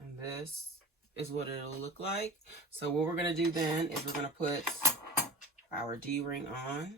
And this is what it'll look like. So what we're going to do then is we're going to put our D-ring on.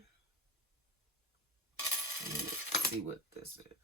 Let's see what this is.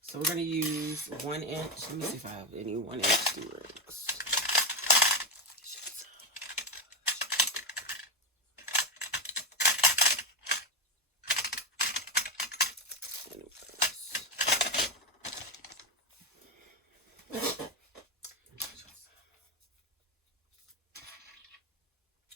So we're going to use 1 inch. Let me see if I have any 1 inch D-rings.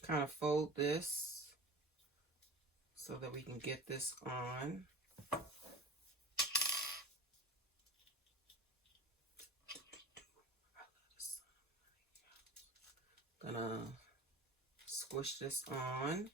Kind of fold this so that we can get this on. Gonna squish this on.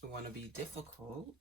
We want to be difficult.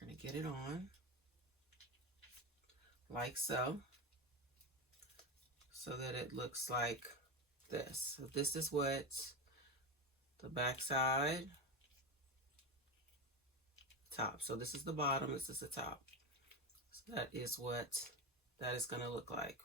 We're going to get it on like so, so that it looks like this. So this is what the back side, top. So this is the bottom, this is the top. So that is what that is going to look like.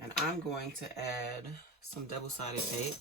And I'm going to add some double-sided tape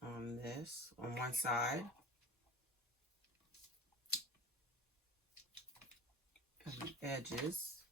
on this, on one side. Of the edges,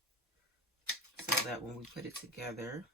so that when we put it together,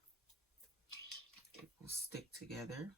it will stick together.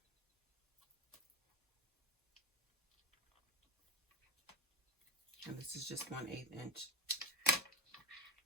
And this is just 1/8 inch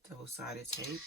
double-sided tape.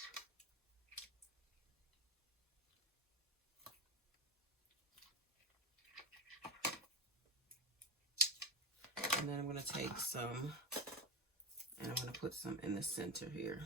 And then I'm going to take some, and I'm going to put some in the center here.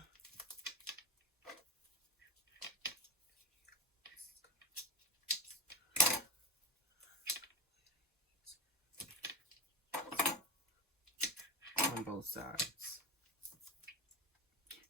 On both sides.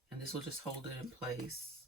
And this will just hold it in place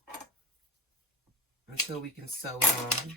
until we can sew it on.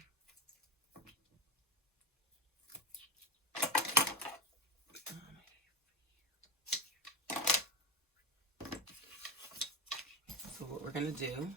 So what we're going to do,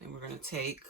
then we're going to take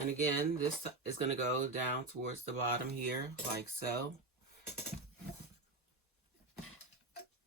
and again, this is going to go down towards the bottom here, like so.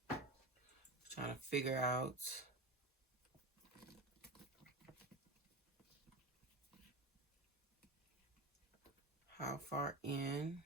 Trying to figure out how far in.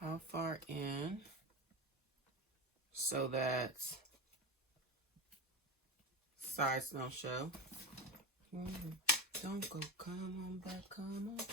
How far in so that sides don't show. Don't go, come on back, come on.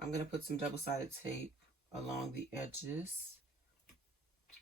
I'm going to put some double-sided tape along the edges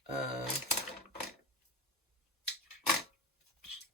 of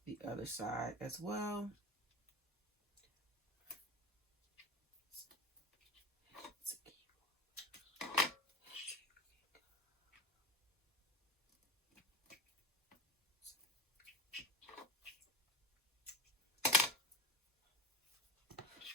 the other side as well.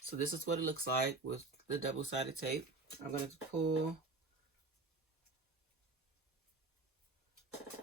So this is what it looks like with the double-sided tape. I'm going to pull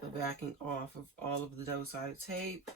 the backing off of all of the double-sided tape.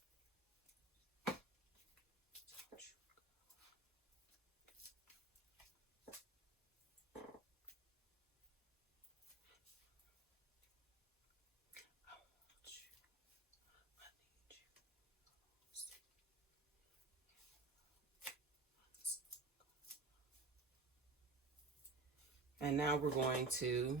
And now we're going to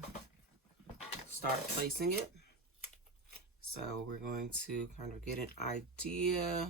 start placing it. So we're going to kind of get an idea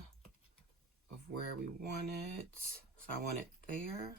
of where we want it. So I want it there.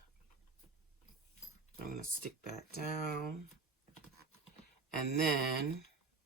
I'm going to stick that down. And then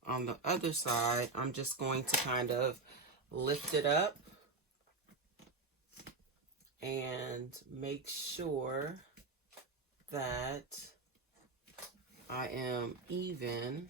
on the other side, I'm just going to kind of lift it up and make sure that I am even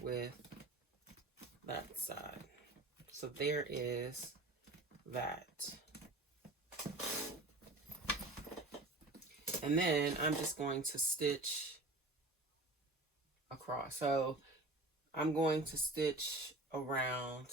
with that side. So there is that. And then I'm just going to stitch across. So I'm going to stitch around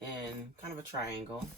in kind of a triangle.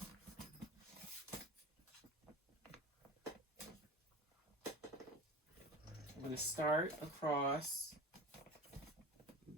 I'm going to start across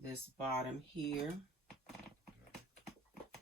this bottom here.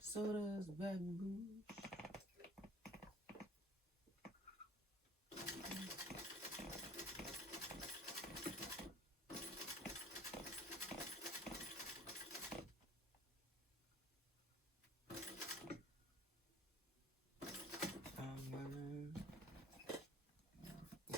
So does Bagmaking.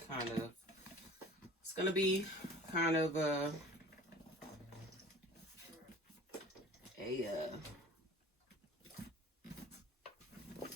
Kind of, it's gonna be kind of a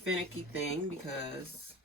finicky thing because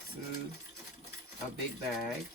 it's a big bag.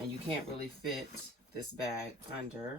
And you can't really fit this bag under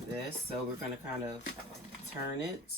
this, so we're going to kind of turn it.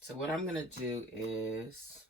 So what I'm going to do is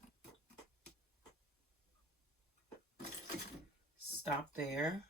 stop there.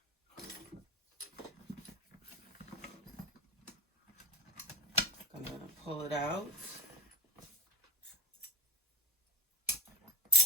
I'm going to pull it out,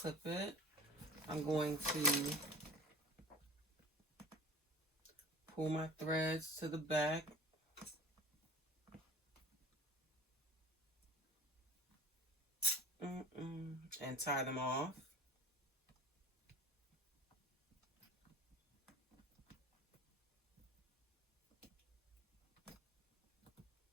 clip it. I'm going to pull my threads to the back. And tie them off.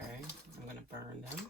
Okay, I'm going to burn them.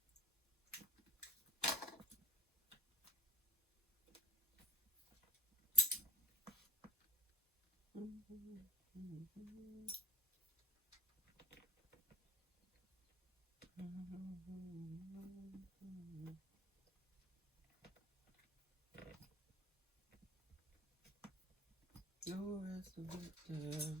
The rest of it there.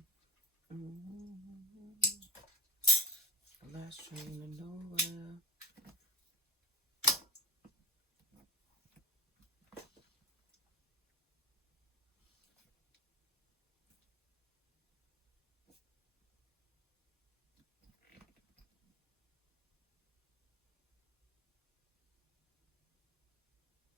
Fast train to nowhere.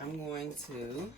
I'm going to,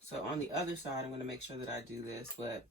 so on the other side, I'm going to make sure that I do this, but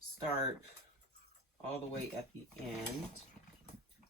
start all the way at the end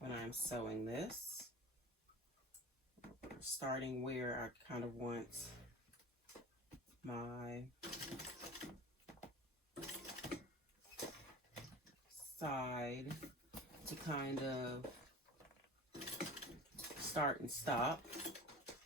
when I'm sewing this, starting where I kind of want my side to kind of start and stop.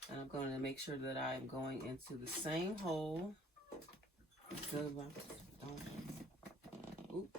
And I'm going to make sure that I'm going into the same hole. Oop.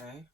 Okay.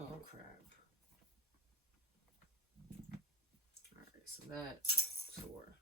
Oh crap. Alright, so that's tore.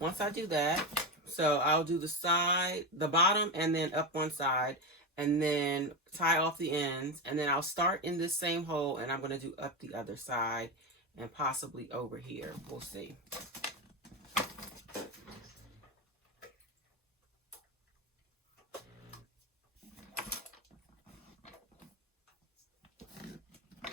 Once I do that, so I'll do the side, the bottom, and then up one side, and then tie off the ends, and then I'll start in this same hole, and I'm going to do up the other side, and possibly over here. We'll see.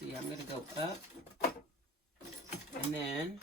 See, I'm going to go up and then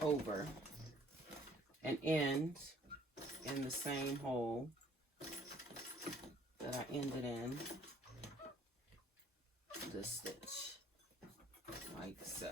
over and end in the same hole that I ended in this stitch, like so.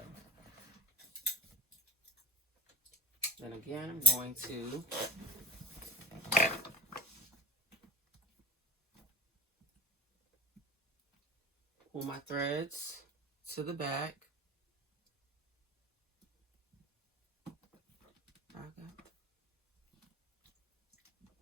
Then again, I'm going to pull my threads to the back.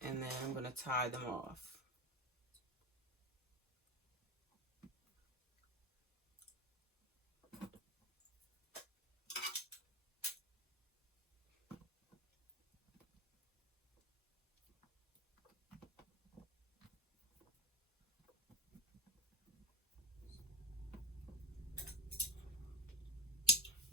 And then I'm going to tie them off.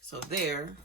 So there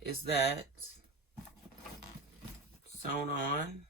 is that sewn on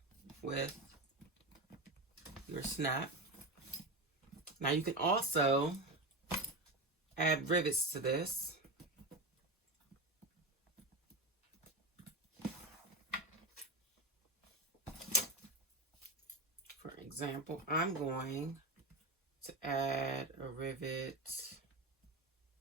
with your snap. Now you can also add rivets to this. example, I'm going to add a rivet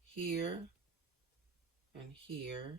here and here.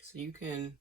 So you can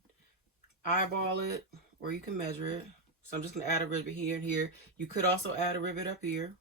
eyeball it or you can measure it. So I'm just going to add a rivet here and here. You could also add a rivet up here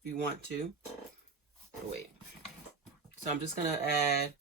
if you want to. Oh, wait. So I'm just going to add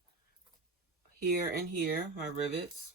here and here my rivets.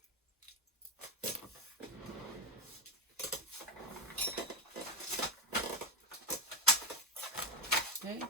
Okay.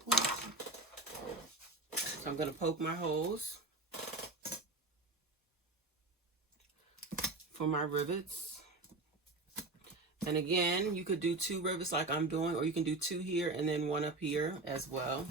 So I'm going to poke my holes for my rivets. And again, you could do 2 rivets like I'm doing, or you can do 2 here and then 1 up here as well.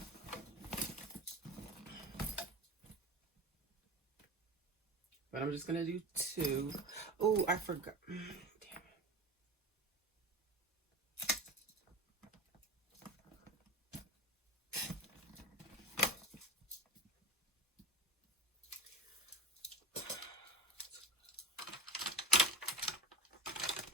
But I'm just going to do 2. Oh, I forgot. Damn it.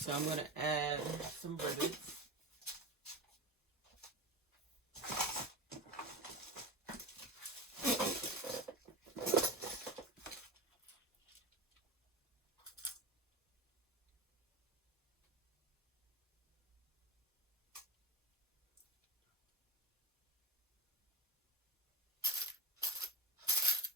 So I'm going to add some rivets.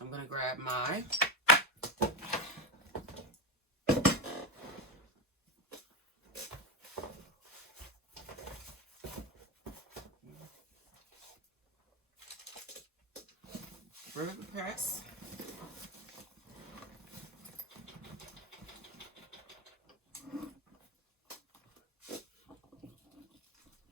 So I'm going to grab my rivet press.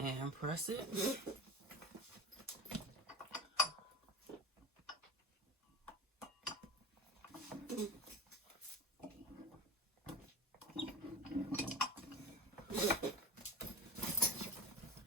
And press it.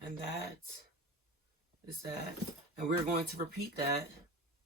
And that is that. And we're going to repeat that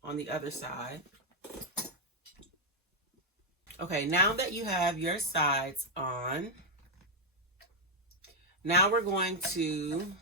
on the other side. Okay, now that you have your sides on, now we're going to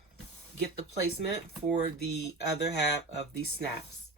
get the placement for the other half of these snaps.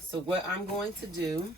So what I'm going to do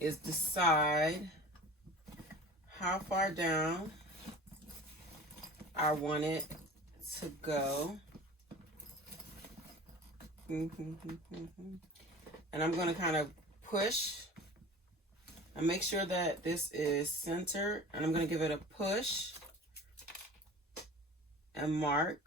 is decide how far down I want it to go. And And I'm going to kind of push and make sure that this is centered. And I'm going to give it a push and mark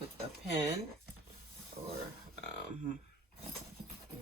with a pen or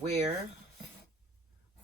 where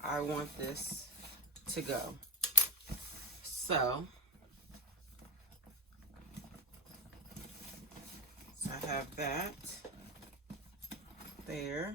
I want this to go. So I have that there.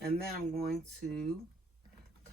And then I'm going to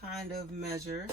kind of measure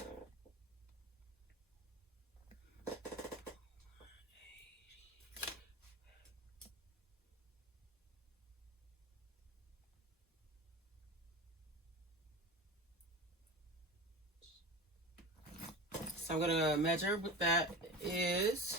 So I'm going to measure what that is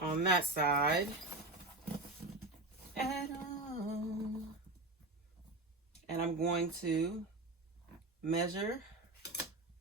on that side. And I'm going to measure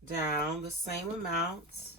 down the same amounts.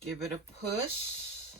Give it a push.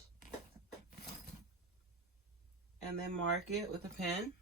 And then mark it with a pen.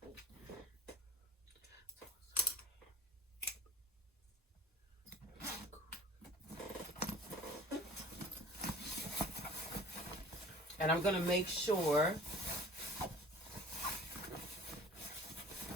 And I'm going to make sure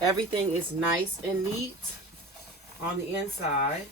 everything is nice and neat on the inside.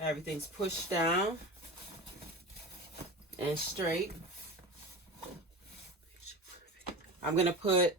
Everything's pushed down and straight. I'm going to put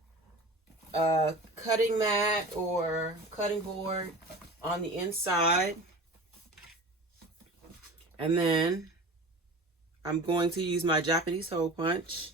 a cutting mat or cutting board on the inside. And then I'm going to use my Japanese hole punch,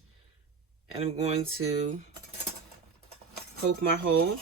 and I'm going to poke my hole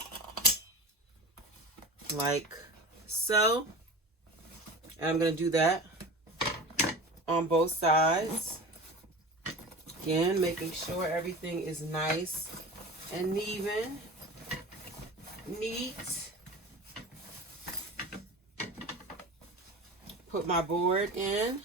like so. And I'm going to do that on both sides. Again, making sure everything is nice and even, neat. Put my board in.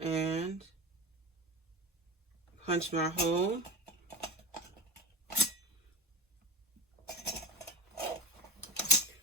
And punch my hole.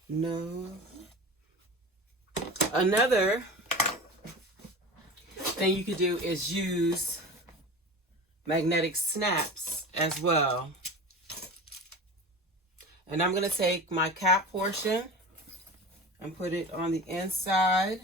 No. Another thing you could do is use magnetic snaps as well. And I'm going to take my cap portion and put it on the inside.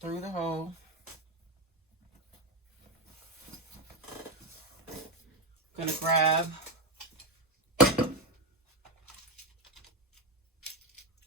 Through the hole. I'm gonna grab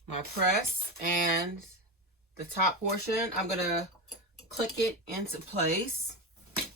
my press and the top portion. I'm gonna click it into place.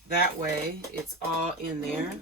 That way it's all in there.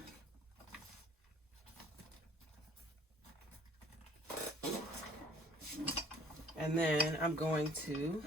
And then I'm going to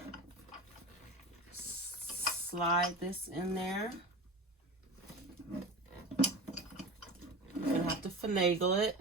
slide this in there. I'm gonna have to finagle it,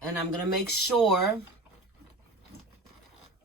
and I'm gonna make sure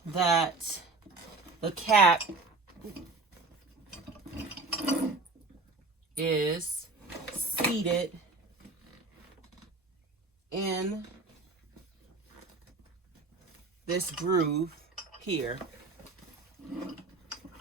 that the cap is seated in this groove here.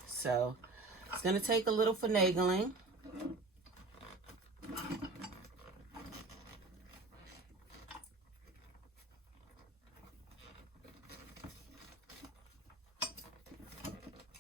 So it's going to take a little finagling.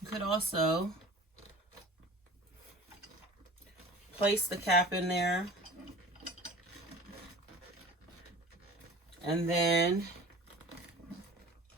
You could also place the cap in there, and then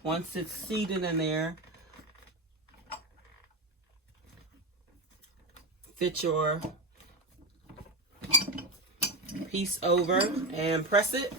once it's seated in there, fit your piece over and press it,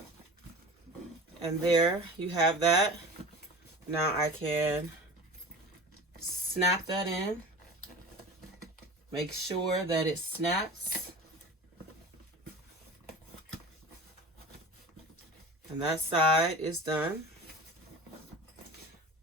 and there you have that. Now I can snap that in, make sure that it snaps, and that side is done.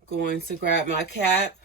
Going to grab my cap,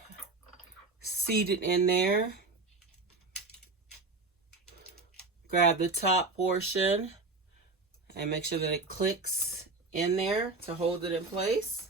seat it in there, grab the top portion and make sure that it clicks in there to hold it in place.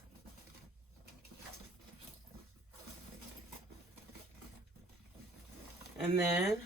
And then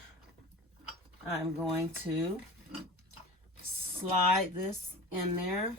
I'm going to slide this in there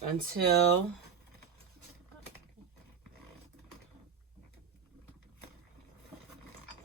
until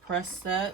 press that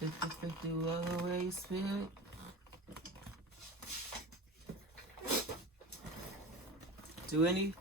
50-50 other ways fit. Do any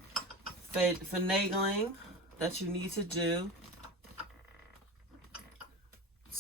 finagling that you need to do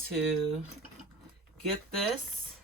to get this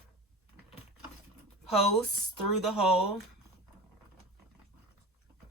post through the hole.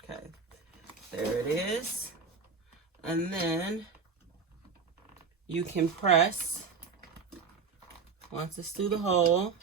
Okay, there it is. And then you can press once it's through the hole.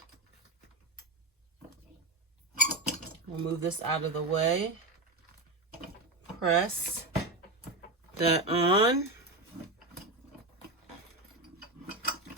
We'll move this out of the way. Press that on.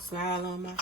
Smile on my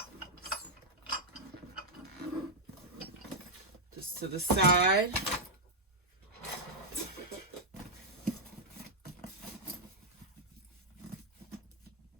just to the side.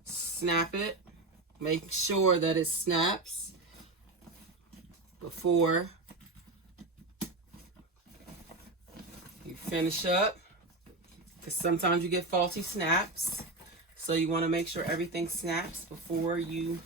Snap it. Make sure that it snaps before you finish up, because sometimes you get faulty snaps. So you want to make sure everything snaps before you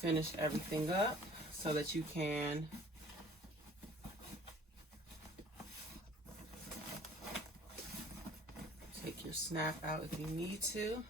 finish everything up, so that you can take your snap out if you need to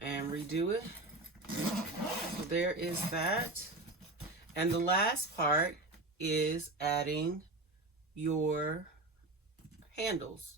and redo it. So there is that. And the last part is adding your handles.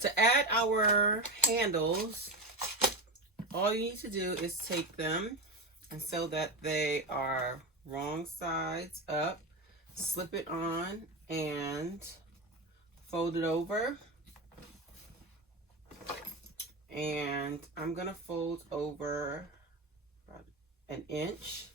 To add our handles, all you need to do is take them and so that they are wrong sides up, slip it on and fold it over. And I'm gonna fold over about an inch,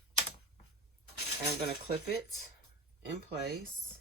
and I'm gonna clip it in place.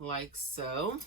Like so.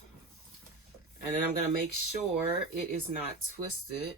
And then I'm gonna make sure it is not twisted.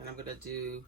And I'm gonna do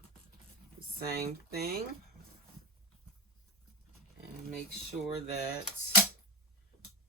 the same thing. And make sure that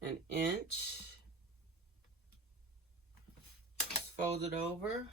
an inch is folded over.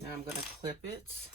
Now I'm going to clip it.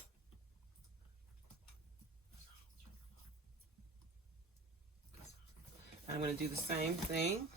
And I'm going to do the same thing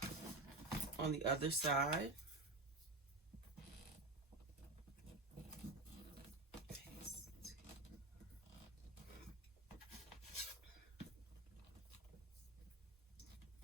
on the other side.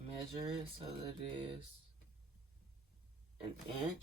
Measure it so that it is an inch.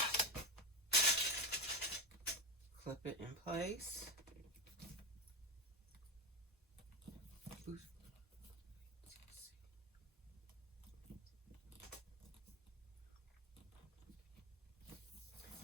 Clip it in place.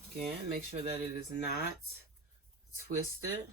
Again, make sure that it is not twisted.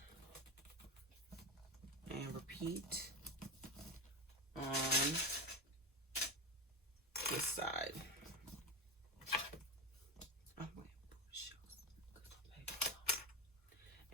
And repeat on this side.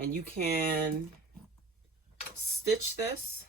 And you can stitch this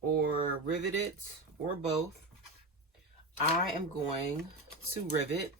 or rivet it or both. I am going to rivet.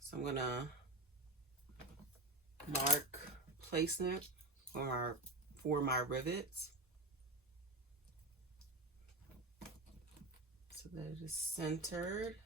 So I'm gonna mark placement for my rivets so that it is centered.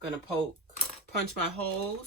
Gonna punch my holes.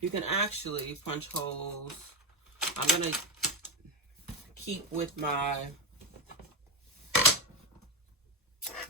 You can actually punch holes. I'm gonna keep with my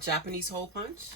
Japanese hole punch,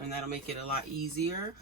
and that'll make it a lot easier.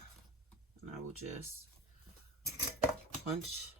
And I will just punch,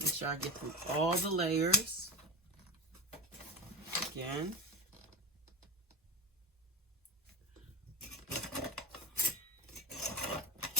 make sure I get through all the layers again.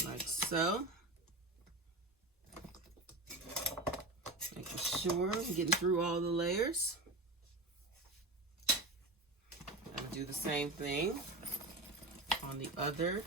Like so. Making sure I'm getting through all the layers. I'm gonna do the same thing on the other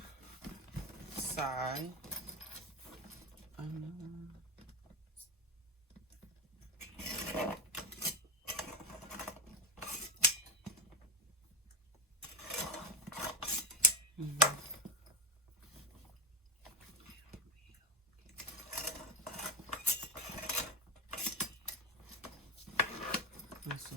side.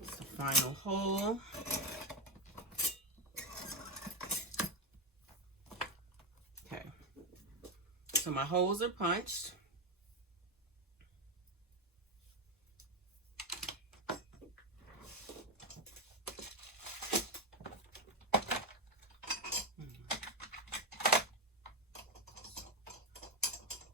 It's the final hole. Okay, so my holes are punched.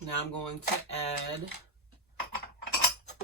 Now I'm going to add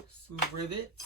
some rivets.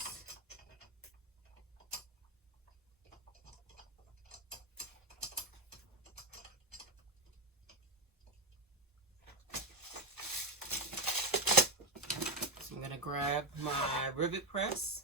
So I'm going to grab my rivet press.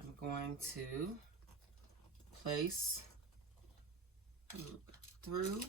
I'm going to place through,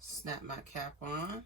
snap my cap on.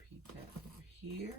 Repeat that over here.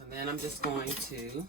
So then I'm just going to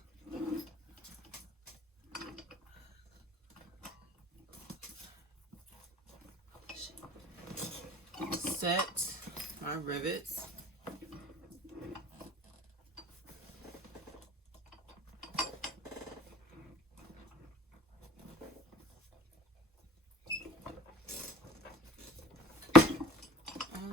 set my rivets.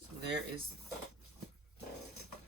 So there is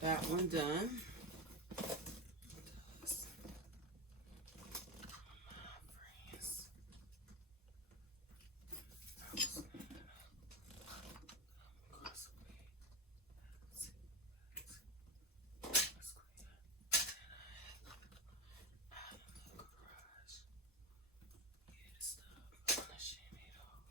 that one done.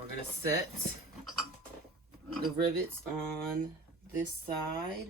We're going to set the rivets on this side.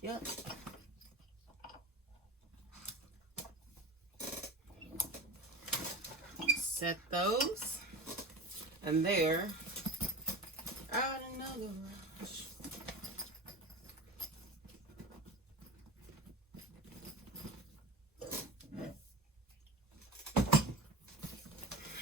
Yep. set those, and there, out another rush.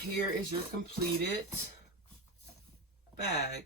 Here is your completed bag.